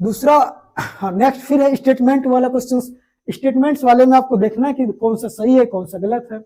दूसरा नेक्स्ट फिर है स्टेटमेंट वाला क्वेश्चन। स्टेटमेंट्स वाले में आपको देखना है कि कौन सा सही है कौन सा गलत है।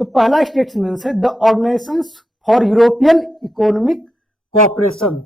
तो पहला स्टेटमेंट है the organisation for European economic cooperation,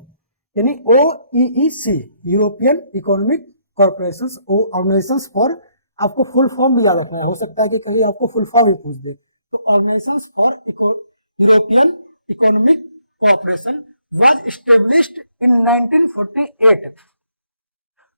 यानी OEEC, European economic corporation, organisation for, आपको फुल फॉर्म भी याद रखना है, हो सकता है कि कहीं आपको फुल फॉर्म ही पूछ दे। तो organisation for European economic cooperation was established in 1948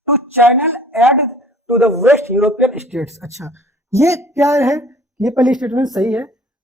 to channel aid to the West European states। अच्छा, ये क्या है? ये पहली स्टेटमेंट सही है।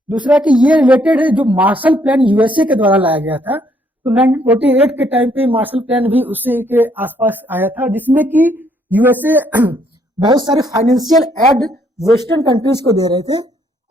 दूसरा कि ये रिलेटेड है जो मार्शल प्लान यूएसए के द्वारा लाया गया था, तो 1948 के टाइम पे मार्शल प्लान भी उसी के आसपास आया था, जिसमें कि यूएसए बहुत सारे फाइनेंशियल एड वेस्टर्न कंट्रीज को दे रहे थे।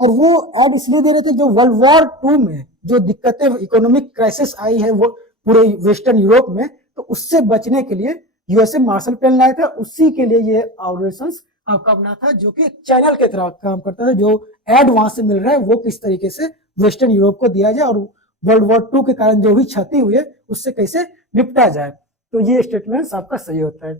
और वो एड इसलिए दे रहे थे जो वर्ल्ड वॉर 2 में जो दिक्कतें, इकोनॉमिक क्राइसिस आई है वो पूरे वेस्टर्न यूरोप में, तो उससे बचने के लिए यूएसए मार्शल प्लान लाया था। उसी के लिए ये ऑपरेशंस आपका बना था, जो कि चैनल के तरह काम करता था। जो एड वहां से मिल रहा है वो किस तरीके से वेस्टर्न यूरोप को दिया जाए और वर्ल्ड वॉर 2 के कारण जो भी क्षति हुई है उससे कैसे निपटा जाए। तो ये स्टेटमेंट आपका सही होता है।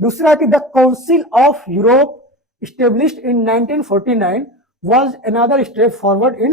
दूसरा कि the council of Europe established in 1949 was another step forward in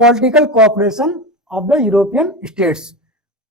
political cooperation of the European states।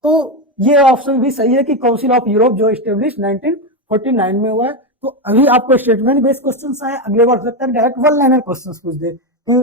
तो ये ऑप्शन भी सही है कि काउंसिल ऑफ यूरोप जो स्टेब्लिश 1949 में हुआ है। तो अभी आपको स्टेटमेंट बेस्ड क्वेश्चन आए, अगले बार सकता है डायरेक्ट वन लाइनर क्वेश्चन पूछ दे कि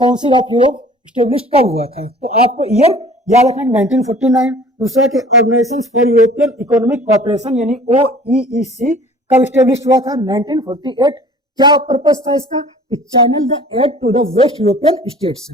काउंसिल ऑफ यूरोप स्टेब्लिश कब हुआ था, तो आपको ईयर याद रखना 1949। दूसरा कि organisation for European economic cooperation यानी OEEC कब स्टेब्लिश हुआ था? 1948। क्या पर्पस था इसका? Channel the aid to the West European states.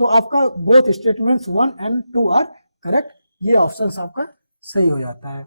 तो आपका both statements 1 and 2 are correct, ये ऑप्शन आपका सही हो जाता है।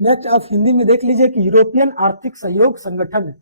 नेक्स्ट आप हिंदी में देख लीजिए कि यूरोपियन आर्थिक सहयोग संगठन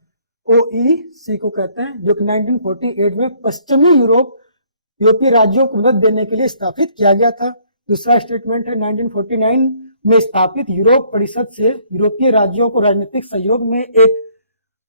OEEC को कहते हैं, जो कि 1948 में पश्चिमी यूरोपीय राज्यों को मदद देने के लिए स्थापित किया गया था। दूसरा स्टेटमेंट है 1949 में स्थापित यूरोप परिषद से यूरोपीय राज्यों को राजनीतिक सहयोग में एक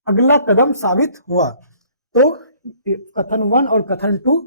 अगला कदम साबित हुआ। तो कथन 1 और कथन 2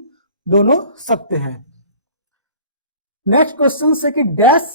दोनों सत्य हैं। नेक्स्ट क्वेश्चन से कि dash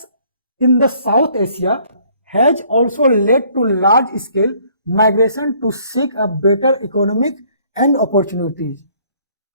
in the South Asia has also led to large scale migration to seek a better economic and opportunities.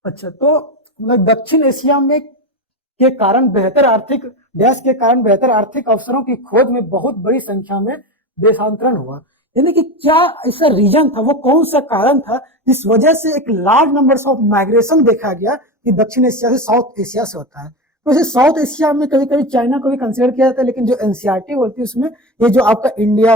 अच्छा, तो मतलब दक्षिण एशिया में के कारण बेहतर आर्थिक डैश के कारण बेहतर आर्थिक अवसरों की खोज में बहुत बड़ी संख्या में देशांतरण हुआ। यानी कि क्या ऐसा रीजन था, वो कौन सा कारण था जिस वजह से एक लार्ज नंबर ऑफ माइग्रेशन देखा गया कि दक्षिण एशिया से साउथ एशिया से होता है। वैसे साउथ एशिया में कभी कभी चाइना को भी कंसिडर किया जाता है, लेकिन जो एनसीईआरटी होती है उसमें ये जो आपका इंडिया,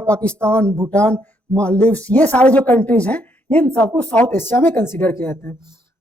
पाकिस्तान, भूटान, मालदीव्स, ये सारे जो कंट्रीज हैं ये इन सबको साउथ एशिया में कंसिडर किया जाता है।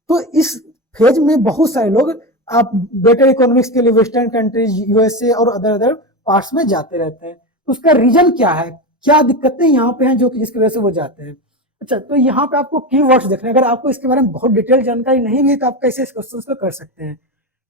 तो इस फेज में बहुत सारे लोग आप बेटर इकोनॉमिक्स के लिए वेस्टर्न कंट्रीज, यूएसए और अदर पार्ट्स में जाते रहते हैं। तो उसका रीजन क्या है, क्या दिक्कतें यहाँ पे हैं जो कि जिसकी वजह से वो जाते हैं। अच्छा, तो यहाँ पे आपको कीवर्ड्स देखने, अगर आपको इसके बारे में बहुत डिटेल जानकारी नहीं भी है तो आप कैसे इस क्वेश्चन को कर सकते हैं।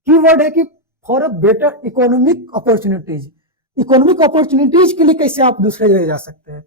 कीवर्ड है कि for a better economic opportunities, economic opportunities के लिए कैसे आप दूसरे जगह जा सकते हैं।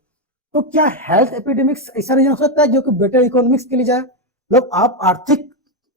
तो क्या हेल्थ एपिडेमिक्स ऐसा रीजन हो सकता है जो कि बेटर इकोनॉमिक्स के लिए जाए? मतलब आप आर्थिक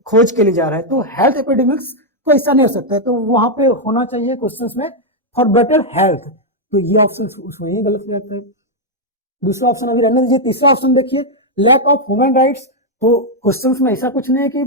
खोज के लिए जा रहे हैं, तो हेल्थ एपिडेमिक्स तो ऐसा नहीं हो सकता है, तो वहां पे होना चाहिए क्वेश्चंस में फॉर बेटर हेल्थ, तो ये ऑप्शन उसमें ही गलत हो जाता है। दूसरा ऑप्शन अभी रहने दीजिए, तीसरा ऑप्शन देखिए, लैक ऑफ ह्यूमन राइट्स, तो क्वेश्चंस में ऐसा कुछ नहीं है कि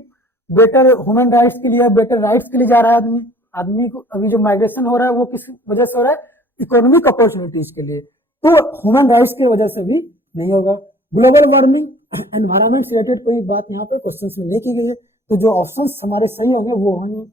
बेटर ह्यूमन राइट्स के लिए, बेटर राइट्स के लिए जा रहा है आदमी। आदमी को अभी जो माइग्रेशन हो रहा है वो किस वजह से हो रहा है, इकोनॉमिक अपॉर्चुनिटीज के लिए, तो ह्यूमन राइट्स की वजह से भी नहीं होगा। ग्लोबल वार्मिंग, एनवायरमेंट से रिलेटेड कोई बात यहाँ पे क्वेश्चन में नहीं की गई है, तो जो ऑप्शन हमारे सही होंगे वो होंगे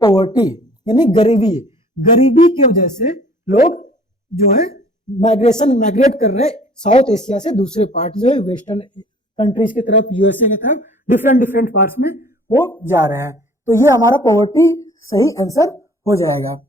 पॉवर्टी, यानी गरीबी। गरीबी की वजह से लोग जो है माइग्रेट कर रहे साउथ एशिया से दूसरे पार्ट जो है वेस्टर्न कंट्रीज की तरफ, यूएसए की तरफ, डिफरेंट पार्ट्स में वो जा रहे हैं, तो ये हमारा पॉवर्टी सही आंसर हो जाएगा।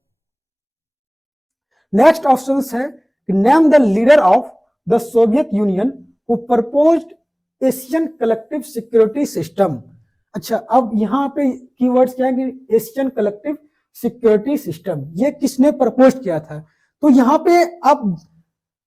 नेक्स्ट ऑप्शन है name the leader of the Soviet union who proposed Asian collective security system. अच्छा, अब यहाँ पे कीवर्ड्स क्या है कि एशियन कलेक्टिव सिक्योरिटी सिस्टम, ये किसने प्रपोज किया था, तो यहाँ पे अब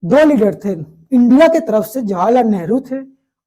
दो लीडर थे, इंडिया के तरफ से जवाहरलाल नेहरू थे,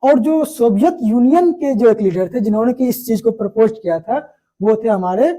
और जो सोवियत यूनियन के जो एक लीडर थे जिन्होंने कि इस चीज को प्रपोज किया था, वो थे हमारे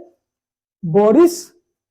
बोरिस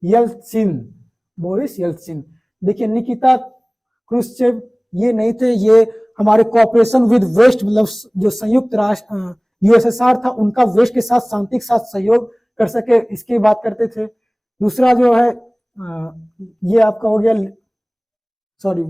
येल्त्सिन। बोरिस येल्त्सिन, देखिए निकिता क्रुश्चेव ये नहीं थे, ये हमारे कोऑपरेशन विद वेस्ट, मतलब जो संयुक्त राष्ट्र यूएसएसआर था उनका वेस्ट के साथ शांति के साथ सहयोग कर सके, इसकी बात करते थे। दूसरा जो है ये आपका हो गया, सॉरी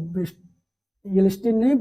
येल्त्सिन नहीं,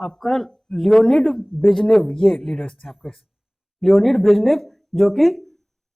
आपका लियोनिड ब्रेजनेव, ये लीडर्स थे आपके। लियोनिड ब्रेजनेव जो कि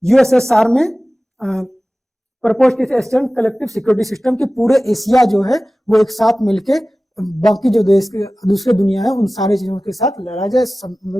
यूएसएसआर में प्रपोज किए थे एशियन कलेक्टिव सिक्योरिटी सिस्टम, की पूरे एशिया जो है वो एक साथ मिलके बाकी जो देश के दूसरे दुनिया है उन सारी चीजों के साथ लड़ा जाए,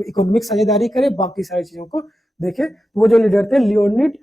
इकोनॉमिक साझेदारी करे, बाकी सारी चीजों को देखे, वो जो लीडर थे लियोनिड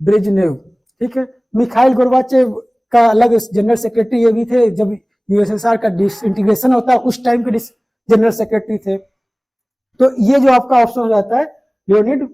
ब्रेजनेव। ठीक है, मिखाइल गोर्बाचेव का अलग जनरल सेक्रेटरी ये भी थे, जब यूएसएसआर का डिसइंटीग्रेशन होता है उस टाइम के जनरल सेक्रेटरी थे। तो ये जो आपका ऑप्शन हो जाता है लियोनिड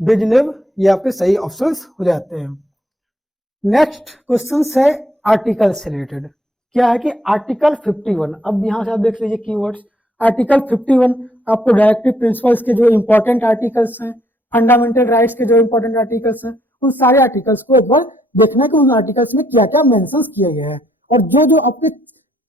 ब्रेजनेव, ये आपके सही ऑप्शन हो जाते हैं। नेक्स्ट क्वेश्चन है आर्टिकल से रिलेटेड, क्या है कि आर्टिकल 51, अब यहां से आप देख लीजिए कीवर्ड्स, आर्टिकल 51 आपको डायरेक्टिव प्रिंसिपल्स के जो इंपॉर्टेंट आर्टिकल्स हैं, फंडामेंटल राइट्स के जो इंपॉर्टेंट आर्टिकल्स हैं, उन सारे आर्टिकल्स को एक बार देखना कि उन आर्टिकल्स में क्या क्या मेंशंस किए गए हैं, और जो जो आपके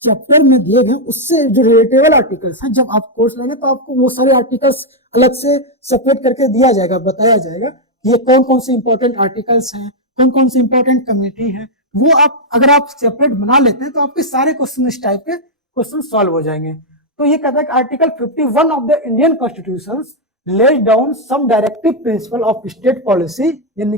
चैप्टर में दिए गए उससे जो रिलेटेबल आर्टिकल्स हैं, जब आप कोर्स लेंगे तो आपको वो सारे आर्टिकल्स अलग से सेपरेट करके दिया जाएगा, बताया जाएगा ये कौन कौन से इंपॉर्टेंट आर्टिकल्स हैं, कौन कौन से इंपॉर्टेंट कम्युनिटी है, वो आप अगर आप सेपरेट बना लेते हैं तो आपके सारे क्वेश्चन इस टाइप के क्वेश्चन सॉल्व हो जाएंगे। तो ये कहता है कि article 51 of the Indian constitution lays down some directive principle of state policy, यानी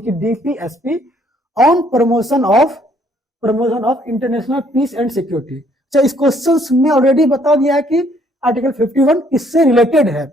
कि DPSP, on promotion of international peace and security. अच्छा, इस क्वेश्चन में ऑलरेडी बता दिया है कि आर्टिकल 51 किससे रिलेटेड है,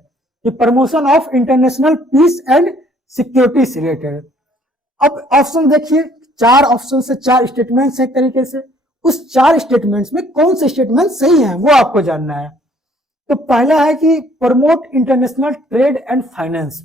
कि promotion of international peace and security से रिलेटेड। अब ऑप्शन देखिए, चार ऑप्शन से चार स्टेटमेंट्स एक तरीके से, उस चार स्टेटमेंट्स में कौन से स्टेटमेंट सही हैं वो आपको जानना है। तो पहला है कि promote international trade and finance.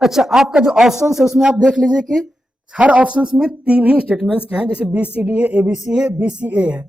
अच्छा, आपका जो ऑप्शन है उसमें आप देख लीजिए कि हर ऑप्शन में तीन ही स्टेटमेंट्स के हैं, जैसे BCD है, ABC है, BCA है,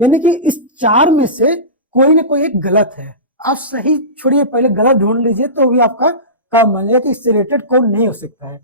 यानी कि इस चार में से कोई ना कोई एक गलत है। आप सही छोड़िए, पहले गलत ढूंढ लीजिए तो भी आपका काम बन जाएगा कि इससे रिलेटेड कौन नहीं हो सकता है।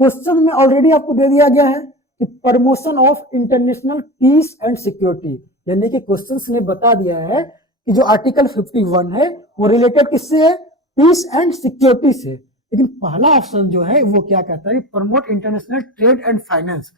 क्वेश्चन में ऑलरेडी आपको दे दिया गया है कि promotion of international peace and security, यानी कि क्वेश्चन ने बता दिया है कि जो आर्टिकल 51 है वो रिलेटेड किससे है, पीस एंड सिक्योरिटी से। लेकिन पहला ऑप्शन जो है वो क्या कहता है, promote international trade and finance.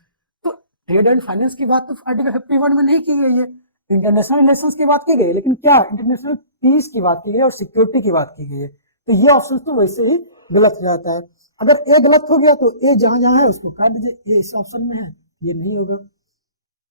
तो ट्रेड एंड फाइनेंस की बात तो आर्टिकल 51 में नहीं की गई है, इंटरनेशनल रिलेशंस की बात की गई है, लेकिन क्या इंटरनेशनल पीस की बात की गई है और सिक्योरिटी की बात की गई है। तो ये ऑप्शन तो वैसे ही गलत हो जाता है। अगर ए गलत हो गया तो ए जहां जहां है उसको काट दीजिए, ए इस ऑप्शन में है ये नहीं होगा,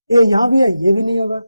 ए यहां भी है ये भी नहीं होगा,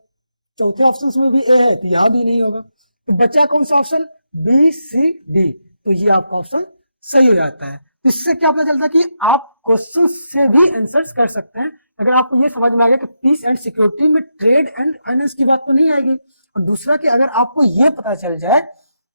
चौथे ऑप्शन में भी ए है तो यहां भी नहीं होगा, तो बचा कौन सा ऑप्शन, BCD। तो ये आपका ऑप्शन सही हो जाता है। तो इससे क्या पता चलता है कि आप क्वेश्चन से भी आंसर्स कर सकते हैं, अगर आपको ये समझ में आ गया कि पीस एंड सिक्योरिटी में ट्रेड एंड फाइनेंस की बात तो नहीं आएगी, और दूसरा कि अगर आपको ये पता चल जाए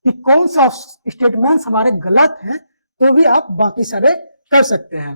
कि कौन सा स्टेटमेंट्स हमारे गलत हैं तो भी आप बाकी सारे कर सकते हैं।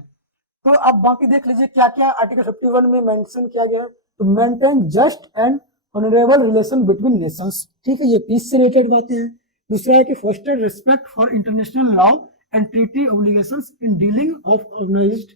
तो अब बाकी देख लीजिए क्या क्या आर्टिकल 51 में मेंशन किया गया है। तो maintain just and honourable relation between Nations, ठीक है, ये पीस से रिलेटेड बातें हैं। दूसरा है कि foster respect for international law and treaty obligations in dealing of organised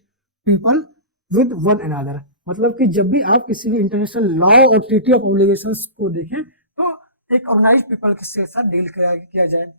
people with one another, मतलब कि जब भी आप किसी भी इंटरनेशनल लॉ और ट्रीटी ऑफ ऑब्लिगेशंस को देखें तो एक ऑर्गेनाइज्ड पीपल के साथ डील किया जाए।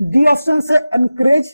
डी ऑप्शन से encourage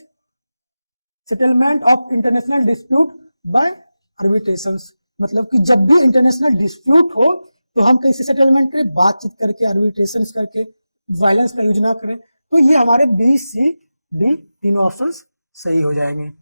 settlement of international dispute by arbitrations, मतलब कि जब भी इंटरनेशनल डिस्प्यूट हो तो हम कैसे सेटलमेंट करें, बातचीत करके, आर्बिट्रेशंस करके, वायलेंस का यूज ना करें। तो ये हमारे बी सी डी तीनों ऑप्शंस सही हो जाएंगे।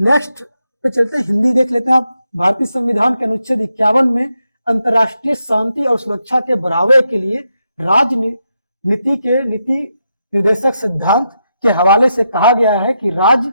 नेक्स्ट पे चलते हैं, हिंदी देख लेते हैं आप। भारतीय संविधान के अनुच्छेद 51 में अंतर्राष्ट्रीय शांति और सुरक्षा के बढ़ावे के लिए राजनीति के नीति निर्देशक सिद्धांत के हवाले से कहा गया है कि राज्य,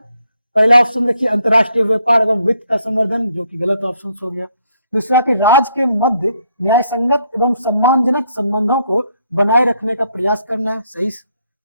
पहला ऑप्शन देखिए अंतर्राष्ट्रीय व्यापार एवं वित्त का संवर्धन, जो कि गलत ऑप्शन हो गया। दूसरा कि राज्य के मध्य न्याय संगत एवं सम्मानजनक संबंधों को बनाए रखने का प्रयास करना है, सही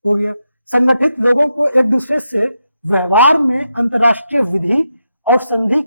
हो गया। संगठित लोगों को एक दूसरे से व्यवहार में अंतर्राष्ट्रीय विधि और संधि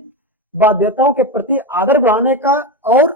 बाध्यताओं के प्रति आदर बढ़ाने का और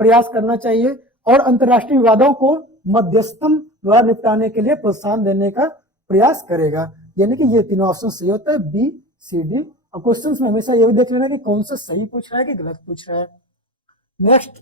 प्रयास करना चाहिए, और अंतर्राष्ट्रीय विवादों को मध्यस्थम द्वारा निपटाने के लिए प्रोत्साहन देने का प्रयास करेगा। यानी कि ये तीनों ऑप्शन सही होता है, बी सी डी। और क्वेश्चंस में हमेशा ये भी देख लेना कि कौन सा सही पूछ रहा है कि गलत पूछ रहा है। नेक्स्ट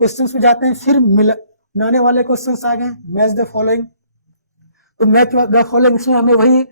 क्वेश्चंस पे जाते हैं, फिर मिलाने वाले क्वेश्चंस आ गए। मैच द फॉलोइंग, तो मैच द फॉलोइंग इसमें हमें वही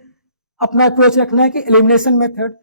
अपना अप्रोच रखना है कि एलिमिनेशन मेथड।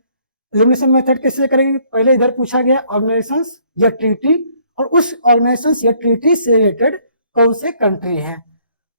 एलिमिनेशन मेथड कैसे करेंगे, पहले इधर पूछा गया ऑर्गेनाइजेशंस या ट्रीटी, और उस ऑर्गेनाइजेशंस या ट्रीटी से रिलेटेड कौन से कंट्री हैं।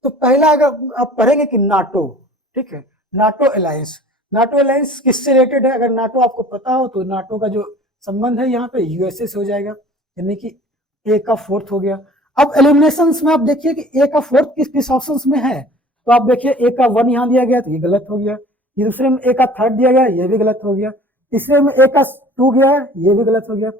तो पहला अगर आप पढ़ेंगे कि नाटो, ठीक है, नाटो अलायंस। नाटो अलायंस किससे रिलेटेड है, अगर नाटो आपको पता हो तो नाटो का जो संबंध है यहाँ पे यूएसए से हो जाएगा, यानी कि ए का फोर्थ हो गया। अब एलिमिनेशन में आप देखिए कि ए का फोर्थ किस किस ऑप्शन में है, तो आप देखिए ए का 1 यहाँ दिया गया तो ये गलत हो गया, दूसरे में ए का 3rd दिया गया ये भी गलत हो गया, तीसरे में ए का 2 गया ये भी गलत हो गया,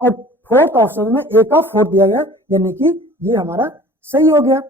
और फोर्थ ऑप्शन में ए का 4 दिया गया, यानी कि ये हमारा सही हो गया।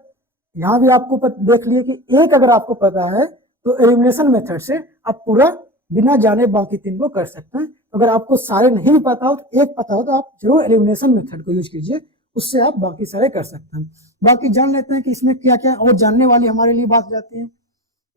यहाँ भी आपको देख लिए कि एक अगर आपको पता है तो एलिमिनेशन मेथड से आप पूरा बिना जाने बाकी 3 को कर सकते हैं। अगर आपको सारे नहीं भी पता हो तो एक पता हो तो आप जरूर एलिमिनेशन मेथड को यूज कीजिए, उससे आप बाकी सारे कर सकते हैं। बाकी जान लेते हैं कि इसमें क्या क्या और जानने वाली हमारे लिए बात जाती है।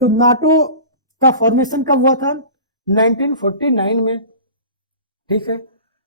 तो नाटो का फॉर्मेशन कब हुआ था, 1949 में, ठीक है।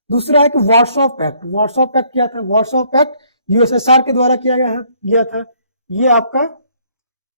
दूसरा है कि वार्सो पैक्ट। वार्सो पैक्ट क्या था, वार्सो पैक्ट यूएसएसआर के द्वारा किया गया था, ये आपका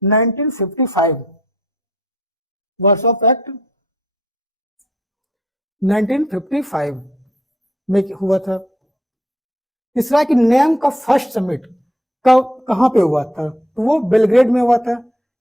1955, वार्सो पैक्ट 1955 में हुआ था। तीसरा कि नेम का फर्स्ट समिट कहां पे हुआ था, तो वो बेलग्रेड में हुआ था,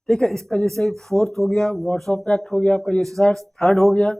ठीक है। इसका जैसे 4th हो गया, वार्सो पैक्ट हो गया आपका, यूएसएसआर 3rd हो गया,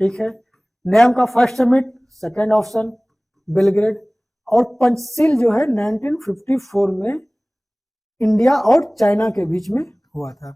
ठीक है। नेम का first summit 2nd option Belgrade, और पंचशील जो है 1954 में इंडिया और चाइना के बीच में हुआ था।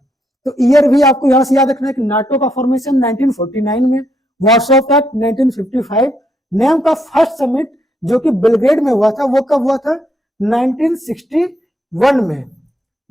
तो ईयर भी आपको यहां से याद रखना है कि नाटो का फॉर्मेशन 1949 में, वार्सो पैक्ट 1955, नेम का फर्स्ट समिट जो कि बेलग्रेड में हुआ था वो कब हुआ था, 1961 में।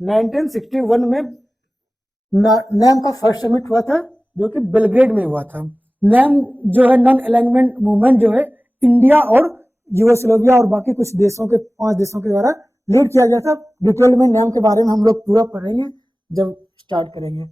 1961 में नेम का फर्स्ट समिट हुआ था जो कि बेलग्रेड में हुआ था। नेम जो है नॉन अलाइनमेंट मूवमेंट जो है इंडिया और यूगोस्लाविया और बाकी कुछ देशों के 5 देशों के द्वारा लीड किया गया था। डिटेल में नेम के बारे में हम लोग पूरा पढ़ेंगे जब स्टार्ट करेंगे।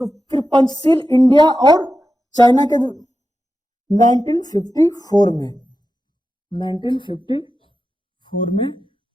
तो फिर पंचशील इंडिया और चाइना के 1954 में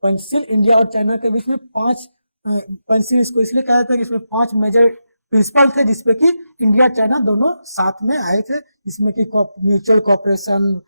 पंचशील इंडिया और चाइना के बीच में 5 पंचशील इसको इसलिए कहा जाता है कि इसमें 5 मेजर प्रिंसिपल थे जिसपे कि इंडिया चाइना दोनों साथ में आए थे, जिसमें कि म्यूचुअल कॉपरेशन,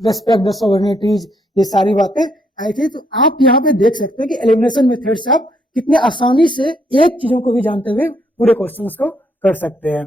रेस्पेक्ट द सॉवरेनिटीज, ये सारी बातें आई थी। तो आप यहाँ पे देख सकते हैं कि एलिमिनेशन मेथड से आप कितने आसानी से एक चीजों को भी जानते हुए पूरे क्वेश्चंस को कर सकते हैं।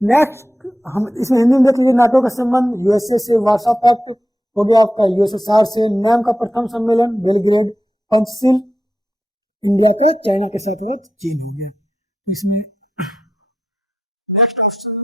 नेक्स्ट हम इसमें हिंदी में देख लीजिए, नाटो का संबंध यूएसए से, वार्सो पैक्ट हो गया आपका यूएसएसआर से, नेम का प्रथम सम्मेलन बेलग्रेड, पंचशील इंडिया के चाइना के साथ हुआ, चीन हो गया। इसमें नेक्स्ट क्वेश्चन है,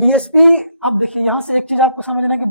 बीएसपी। अब देखिए यहाँ से एक चीज आपको समझना है कि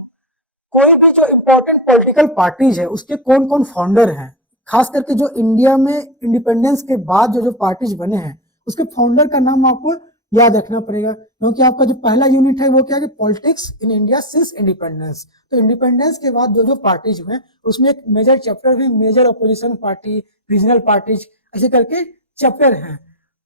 कोई भी जो इंपॉर्टेंट पॉलिटिकल पार्टीज है उसके कौन कौन फाउंडर हैं, खास करके जो इंडिया में इंडिपेंडेंस के बाद जो पार्टीज बने हैं उसके फाउंडर का नाम आपको याद रखना पड़ेगा, क्योंकि आपका जो पहला यूनिट है वो क्या है, politics in India since independence. तो इंडिपेंडेंस के बाद जो जो पार्टीज हुए उसमें एक मेजर चैप्टर भी major opposition party, regional parties, ऐसे करके चैप्टर हैं।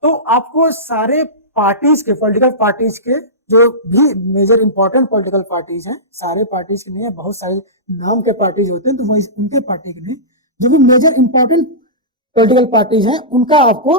तो आपको सारे पार्टीज के, पॉलिटिकल पार्टीज के जो भी मेजर इंपॉर्टेंट पॉलिटिकल पार्टीज हैं, सारे पार्टीज के नहीं है, बहुत सारे नाम के पार्टीज होते हैं, तो वही उनके पार्टी के नहीं, जो भी मेजर इंपॉर्टेंट पॉलिटिकल पार्टीज हैं उनका आपको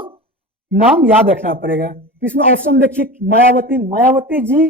नाम याद रखना पड़ेगा। तो इसमें ऑप्शन देखिए, मायावती, मायावती जी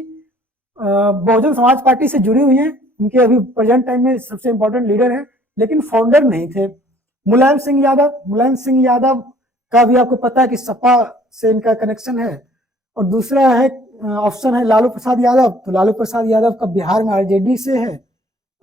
बहुजन समाज पार्टी से जुड़ी हुई हैं, उनके अभी प्रेजेंट टाइम में सबसे इंपॉर्टेंट लीडर है, लेकिन फाउंडर नहीं थे। मुलायम सिंह यादव, मुलायम सिंह यादव का भी आपको पता है कि सपा से इनका कनेक्शन है। और दूसरा है ऑप्शन है लालू प्रसाद यादव, तो लालू प्रसाद यादव का बिहार में आरजेडी से है।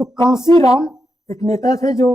तो कांसीराम एक नेता थे जो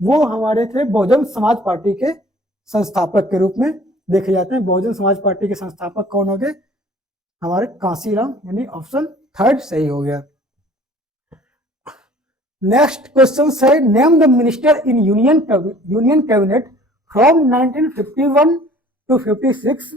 वो हमारे थे बहुजन समाज पार्टी के संस्थापक के रूप में देखे जाते हैं। बहुजन समाज पार्टी के संस्थापक कौन हो गए, हमारे कांसीराम, यानी ऑप्शन थर्ड सही हो गया। नेक्स्ट क्वेश्चन है, name the minister in union cabinet from 1951 to 56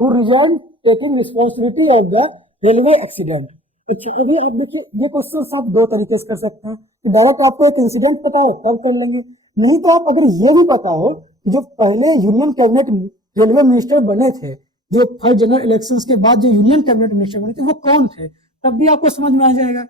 who resigned taking responsibility of the railway accident। अभी आप देखिए, ये क्वेश्चन आप दो तरीके से कर सकते हैं, डायरेक्ट आपको एक इंसिडेंट पता हो तब कर लेंगे, नहीं तो आप अगर ये भी पता हो कि जो पहले यूनियन कैबिनेट रेलवे मिनिस्टर बने थे, जो फर्स्ट जनरल इलेक्शंस के बाद जो यूनियन कैबिनेट मिनिस्टर बने थे वो कौन थे, तब भी आपको समझ में आ जाएगा।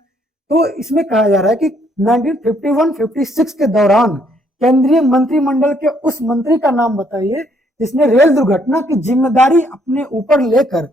तो इसमें कहा जा रहा है कि 1951-56 के दौरान केंद्रीय मंत्रिमंडल के उस मंत्री का नाम बताइए जिसने रेल दुर्घटना की जिम्मेदारी अपने ऊपर लेकर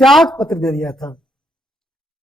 त्याग पत्र दे दिया था,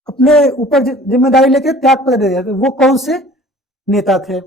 अपने ऊपर जिम्मेदारी लेकर त्याग पत्र दे दिया था। वो कौन से नेता थे,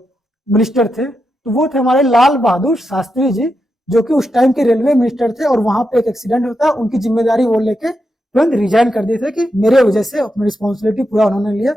मिनिस्टर थे, तो वो थे हमारे लाल बहादुर शास्त्री जी, जो कि उस टाइम के रेलवे मिनिस्टर थे। और वहां पे एक एक्सीडेंट होता है, उनकी जिम्मेदारी वो लेके तुरंत रिजाइन कर दिए थे कि मेरे वजह से अपनी रिस्पॉन्सिबिलिटी पूरा उन्होंने लिया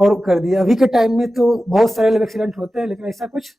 और कर दिया। अभी के टाइम में तो बहुत सारे रेलवे एक्सीडेंट होते हैं, लेकिन ऐसा कुछ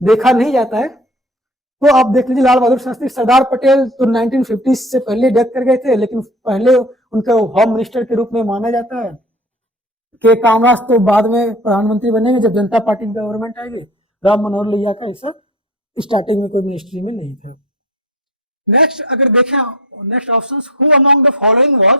देखा नहीं जाता है। तो आप देख लीजिए, लाल बहादुर शास्त्री, सरदार पटेल तो 1950 से पहले डेथ कर गए थे, लेकिन पहले उनका होम मिनिस्टर के रूप में माना जाता है। के कामराज तो बाद में प्रधानमंत्री बनेंगे जब जनता पार्टी की गवर्नमेंट आएगी। राम मनोहर लोहिया का ऐसा स्टार्टिंग में कोई मिनिस्ट्री में नहीं था। नेक्स्ट अगर देखें, next option, who among the following was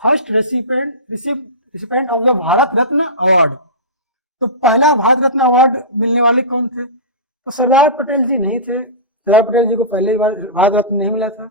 first recipient of the Bharat Ratna award. तो पहला भारत रत्न अवार्ड मिलने वाले कौन थे, तो सरदार पटेल जी नहीं थे। सरदार पटेल जी को पहले ही बार भारत रत्न नहीं मिला था।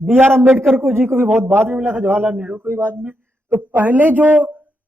बी आर अम्बेडकर को जी को भी बहुत बाद में मिला था, जवाहरलाल नेहरू को भी बाद में। तो पहले जो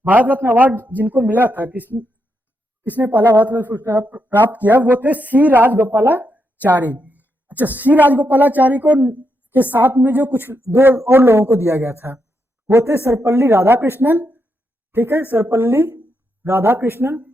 भारत रत्न अवार्ड जिनको मिला था, किसने पहला भारत रत्न प्राप्त किया, वो थे सी राजगोपालाचारी। अच्छा, सी राजगोपालाचारी को के साथ में जो कुछ दो और लोगों को दिया गया था, वो थे सर्वपल्ली राधाकृष्णन, ठीक है, सर्वपल्ली राधाकृष्णन,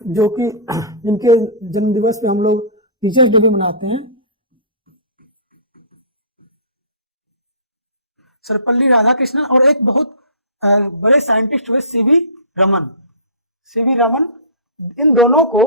जो कि इनके जन्म दिवस पे हम लोग टीचर्स डे भी मनाते हैं। सर्वपल्ली राधाकृष्णन, और एक बहुत बड़े साइंटिस्ट हुए सीवी रमन। सीवी रमन, इन दोनों को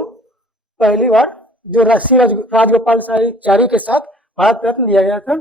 पहली बार जो राजगोपालाचारी के साथ भारत रत्न दिया गया था।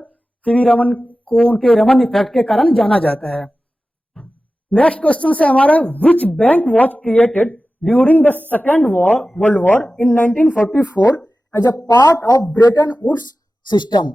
सीवी रमन को उनके रमन इफेक्ट के कारण जाना जाता है। नेक्स्ट क्वेश्चन से हमारा, which bank was created during the second world war in 1944 as a part of Bretton Woods system.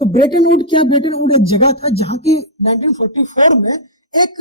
तो ब्रेटन वुड क्या, ब्रेटन वुड एक जगह था जहां की 1944 में एक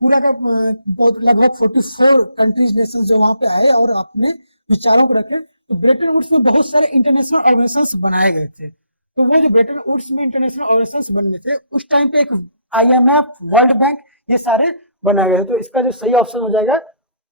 पूरा का बहुत लगभग 44 कंट्रीज नेशन जो वहां पे आए और अपने विचारों को रखे। तो ब्रेटन वुड्स में बहुत सारे इंटरनेशनल ऑर्गेनाइजेशंस बनाए गए थे। तो वो जो ब्रेटन वुड्स में इंटरनेशनल ऑर्गेनाइजेशंस बनने थे, उस टाइम पे एक IMF, वर्ल्ड बैंक, ये सारे बनाए गए थे। तो इसका जो सही ऑप्शन हो जाएगा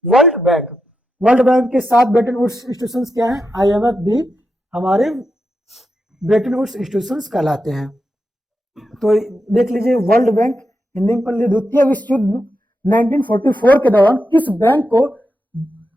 वर्ल्ड बैंक। वर्ल्ड बैंक के साथ ब्रेटन वुड्स इंस्टीट्यूशंस क्या है, IMF भी हमारे ब्रेटन वुड्स इंस्टीट्यूशंस कहलाते हैं। तो देख लीजिए, वर्ल्ड बैंक हिंदी में पढ़ लीजिए। द्वितीय विश्व युद्ध 1944 के दौरान किस बैंक को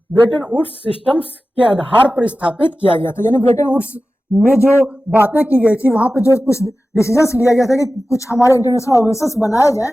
ब्रेटन वुड्स सिस्टम्स के आधार पर स्थापित किया गया था, यानी ब्रेटन वुड्स में जो बातें की गई थी, वहां पे जो कुछ डिसीजंस लिया गया था कि कुछ हमारे इंटरनेशनल ऑर्गेनाइजेशंस बनाए जाए,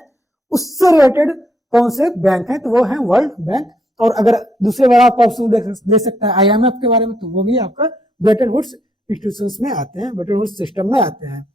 उससे रिलेटेड कौन से बैंक हैं, तो वो है वर्ल्ड बैंक। और अगर दूसरे बार आप ऑप्शन दे सकते हैं IMF के बारे में, तो वो भी आपका ब्रेटन वुड्स इंस्टीट्यूशंस में आते हैं, ब्रेटन वुड्स सिस्टम में आते हैं।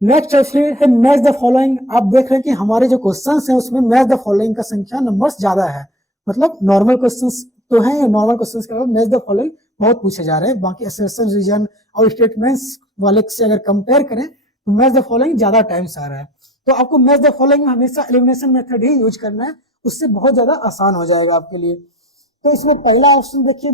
नेक्स्ट है मैच द फॉलोइंग। आप देख रहे हैं कि हमारे जो क्वेश्चंस हैं उसमें मैच द फॉलोइंग का संख्या नंबर्स ज्यादा है, मतलब नॉर्मल क्वेश्चंस तो हैं, नॉर्मल क्वेश्चंस के बाद मैच द फॉलोइंग बहुत पूछे जा रहे हैं। बाकी असर्शन, रीजन और स्टेटमेंट्स वाले से अगर कंपेयर करें मैच द फॉलोइंग ज्यादा टाइम्स आ रहा है, तो आपको मैच द फॉलोइंग में हमेशा एलिमिनेशन मेथड ही यूज करना है, उससे बहुत ज्यादा आसान हो जाएगा आपके लिए। तो इसमें पहला ऑप्शन देखिए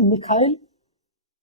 मिखाइल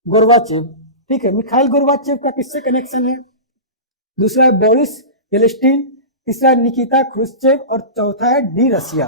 गोर्बाचेव, ठीक है, मिखाइल गोर्बाचेव का किससे कनेक्शन है, दूसरा है बोरिस येलेस्टिन, तीसरा निकिता क्रुश्चेव और चौथा है डी रसिया।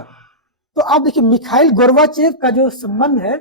तो आप देखिए मिखाइल गोर्बाचेव का जो संबंध है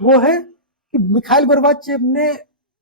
वो है कि मिखाइल गोर्बाचेव ने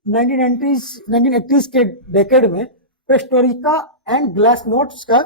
1980s के डेकेड में पेस्टोरिका एंड ग्लासनोस्ट का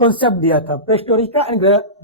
कॉन्सेप्ट दिया था। पेस्टोरिका एंड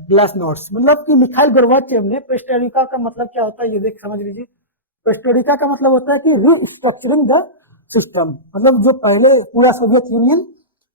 ग्लासनोस्ट मतलब कि मिखाइल गोर्बाचेव ने, पेस्टोरिका का मतलब क्या होता है ये देख समझ लीजिए, पेस्टोरिका का मतलब होता है कि रीस्ट्रक्चरिंग द सिस्टम, मतलब जो पहले पूरा सोवियत यूनियन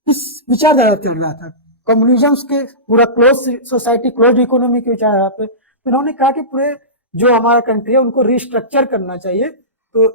इस विचारधारा चल रहा था, कम्युनिज्म के पूरा क्लोज सोसाइटी क्लोज इकोनॉमी के विचारधारा पे, तो इन्होंने कहा कि पूरे जो हमारा कंट्री है उनको रिस्ट्रक्चर करना चाहिए। तो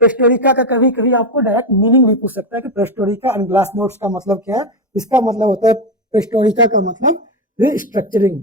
पेस्टोरिका का कभी कभी आपको डायरेक्ट मीनिंग भी पूछ सकता है कि पेस्टोरिका एंड ग्लासनोस्ट का मतलब क्या है, इसका मतलब होता है पेस्टोरिका का मतलब रिस्ट्रक्चरिंग,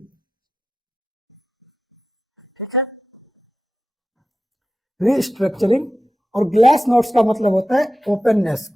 रिस्ट्रक्चरिंग, और ग्लास नोट्स का मतलब होता है ओपननेस,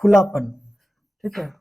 खुलापन, ठीक है,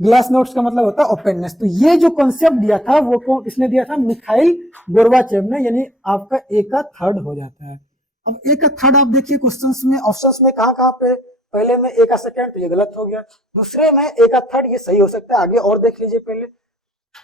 ग्लास नोट्स का मतलब होता है ओपननेस। तो ये जो कॉन्सेप्ट दिया था वो किसने दिया था, मिखाइल गोर्बाचेव ने, यानी आपका ए का थर्ड हो जाता है। अब ए का थर्ड आप देखिए क्वेश्चंस में, ऑप्शंस में कहां कहां पे, पहले में ए का सेकंड तो ये गलत हो गया, दूसरे में ए का थर्ड ये सही हो सकता है, आगे और देख लीजिए पहले,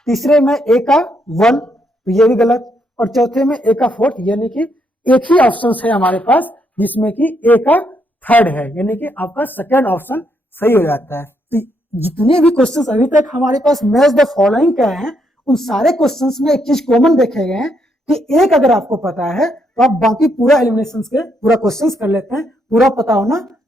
तीसरे में ए का वन तो ये भी गलत, और चौथे में ए का फोर्थ, यानी कि एक ही ऑप्शन है हमारे पास जिसमें कि ए का थर्ड है, यानी कि आपका सेकंड ऑप्शन सही हो जाता है। तो जितने भी क्वेश्चंस अभी तक हमारे पास मैच द फॉलोइंग के हैं, उन सारे क्वेश्चंस में एक चीज कॉमन देखे गए हैं कि एक अगर आपको पता है तो आप बाकी पूरा एलिमिनेशन के पूरा क्वेश्चंस कर लेते हैं, पूरा पता होना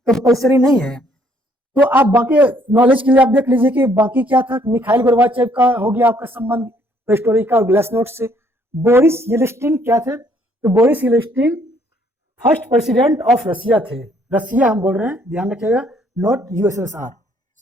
कंपल्सरी नहीं है। तो आप बाकी नॉलेज के लिए आप देख लीजिए कि बाकी क्या था, मिखाइल गोर्बाचेव का हो गया आपका संबंध पेस्टोरिका और ग्लासनोस्ट से। बोरिस येलेस्टिन क्या थे, तो Boris Yeltsin first president of Russia थे, रसिया हम बोल रहे हैं ध्यान रखिएगा, नॉट यूएसएसआर,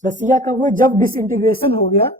रसिया का वो जब डिसइंटीग्रेशन हो गया,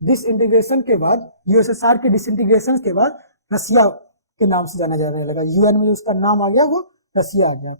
डिसइंटीग्रेशन के बाद यूएसएसआर के डिसइंटीग्रेशन के बाद रसिया के नाम से जाना जाने लगा, यूएन में उसका नाम आ गया वो रसिया आ गया।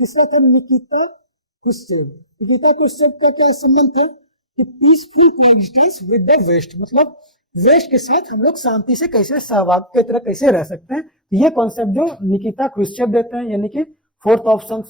तीसरा था निकिता क्रुश्चेव, निकिता क्रुश्चेव का क्या संबंध था कि peaceful coexistence with the West, मतलब वेस्ट के साथ हम लोग शांति से कैसे सहभाग की तरह कैसे रह सकते हैं, ये कॉन्सेप्ट जो निकिता क्रुश्चेव देते हैं, यानी कि फोर्थ ऑप्शन।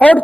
और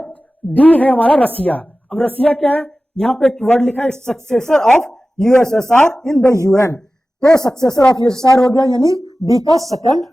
डी है हमारा रसिया। अब रसिया क्या है, यहाँ पे एक वर्ड लिखा है successor of USSR in the UN, तो सक्सेसर ऑफ यूएसएसआर हो गया, यानी डी का सेकंड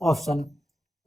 ऑप्शन।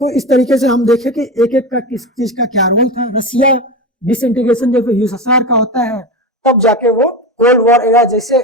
तो इस तरीके से हम देखें कि एक एक का किस चीज का क्या रोल था। रसिया डिसइंटीग्रेशन जब यूएसएसआर का होता है तब जाके वो कोल्ड वॉर एरा जैसे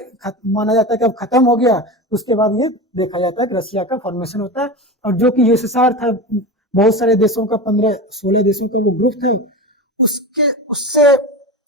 माना जाता है कि अब खत्म हो गया, उसके बाद ये देखा जाता है कि रसिया का फॉर्मेशन होता है। और जो कि यूएसएसआर था बहुत सारे देशों का 15-16 देशों का वो ग्रुप था, उसके उससे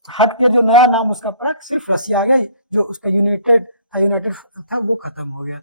हट के जो नया नाम उसका पड़ा सिर्फ रसिया आ गया, जो उसका यूनाइटेड था वो खत्म हो गया।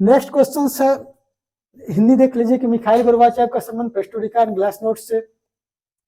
नेक्स्ट क्वेश्चन है हिंदी देख लीजिए कि मिखाइल गोर्बाचेव का संबंध पेस्टोरिका एंड ग्लासनोस्ट से।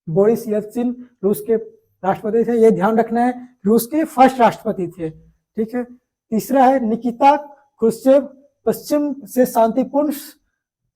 बोरिस येल्त्सिन रूस के राष्ट्रपति थे, ये ध्यान रखना है, रूस के फर्स्ट राष्ट्रपति थे, ठीक है। तीसरा है निकिता क्रुश्चेव पश्चिम से शांतिपूर्ण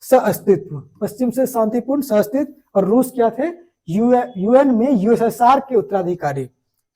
सहअस्तित्व, पश्चिम से शांतिपूर्ण सहअस्तित्व, और रूस क्या थे, यूएन में यूएसएसआर के उत्तराधिकारी,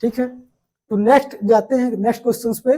ठीक है। तो नेक्स्ट जाते हैं नेक्स्ट क्वेश्चन पे।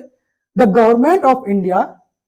The government of India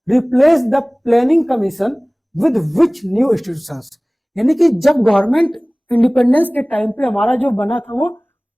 replace the planning commission with which new institutions, यानी कि जब गवर्नमेंट इंडिपेंडेंस के टाइम पे हमारा जो बना था वो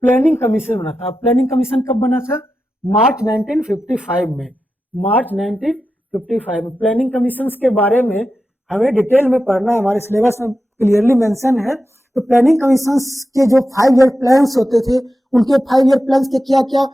प्लानिंग कमीशन बना था। प्लानिंग कमीशन कब बना था, मार्च 1955 में, मार्च 1955 में। प्लानिंग कमीशन के बारे में हमें डिटेल में पढ़ना है, हमारे सिलेबस में क्लियरली मेंशन है। तो प्लानिंग कमीशन के जो 5 ईयर प्लान्स होते थे, उनके 5 ईयर प्लान्स के क्या क्या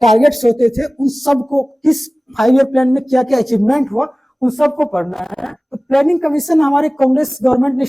टारगेट्स होते थे, उन सब को किस 5 ईयर प्लान में क्या क्या अचीवमेंट हुआ, उन सबको पढ़ना है। तो प्लानिंग कमीशन हमारे कांग्रेस गवर्नमेंट ने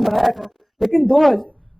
बनाया था, लेकिन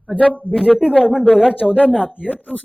जब बीजेपी गवर्नमेंट 2014 में आती है तो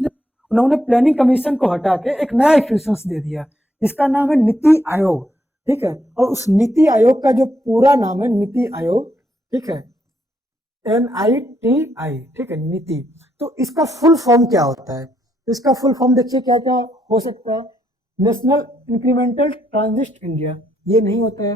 उन्होंने प्लानिंग कमीशन को हटा के एक नया इंस्टीट्यूशन दे दिया जिसका नाम है नीति आयोग, ठीक है। और उस नीति आयोग का जो पूरा नाम है नीति आयोग, ठीक है, NITI, ठीक है, नीति। तो इसका फुल फॉर्म क्या होता है, तो इसका फुल फॉर्म देखिए क्या क्या हो सकता है। नेशनल इंक्रीमेंटल ट्रांजिट इंडिया, ये नहीं होता है।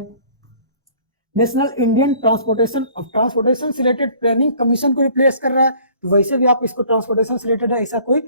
नेशनल इंडियन ट्रांसपोर्टेशन से रिलेटेड प्लानिंग कमीशन को रिप्लेस कर रहा है। तो वैसे भी आप इसको ट्रांसपोर्टेशन से रिलेटेड है, ऐसा कोई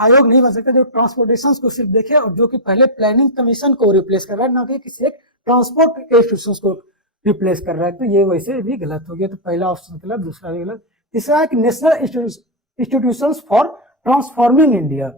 आयोग नहीं बन सकता जो ट्रांसपोर्टेशन को सिर्फ देखे, और जो कि पहले प्लानिंग कमीशन को रिप्लेस कर रहा है, ना कि किसी एक ट्रांसपोर्ट इंस्टीट्यूशन को रिप्लेस कर रहा है। तो ये वैसे भी गलत हो गया। तो पहला ऑप्शन गलत, दूसरा भी गलत। तीसरा है कि national institutions for transforming India.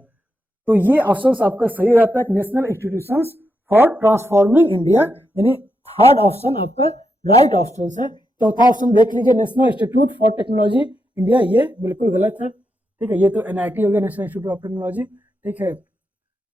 तो ये ऑप्शन आपका सही रहता है, national institutions for transforming India, यानी थर्ड ऑप्शन आपका राइट ऑप्शन है। चौथा ऑप्शन देख लीजिए, national institute for technology India, ये बिल्कुल गलत है। ठीक है, ये तो एनआईटी हो गया, नेशनल इंस्टीट्यूट ऑफ टेक्नोलॉजी। ठीक है,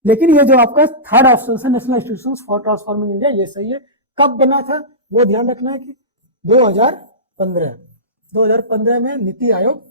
लेकिन ये जो आपका थर्ड ऑप्शन है national institutions for transforming India, ये सही है। कब बना था वो ध्यान रखना है कि 2015 में नीति आयोग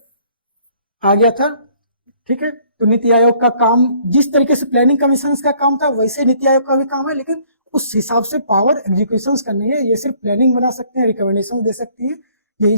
आ गया था। ठीक है, तो नीति आयोग का काम जिस तरीके से प्लानिंग कमीशन का काम था वैसे नीति आयोग का भी काम है, लेकिन उस हिसाब से पावर एग्जीक्यूशन का नहीं है। ये सिर्फ प्लानिंग बना सकते हैं, रिकमेंडेशन दे सकती है, यही।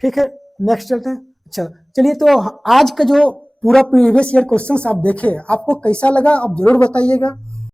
ठीक है, नेक्स्ट चलते हैं। अच्छा चलिए, तो आज का जो पूरा प्रीवियस ईयर क्वेश्चंस आप देखे, आपको कैसा लगा आप जरूर बताइएगा।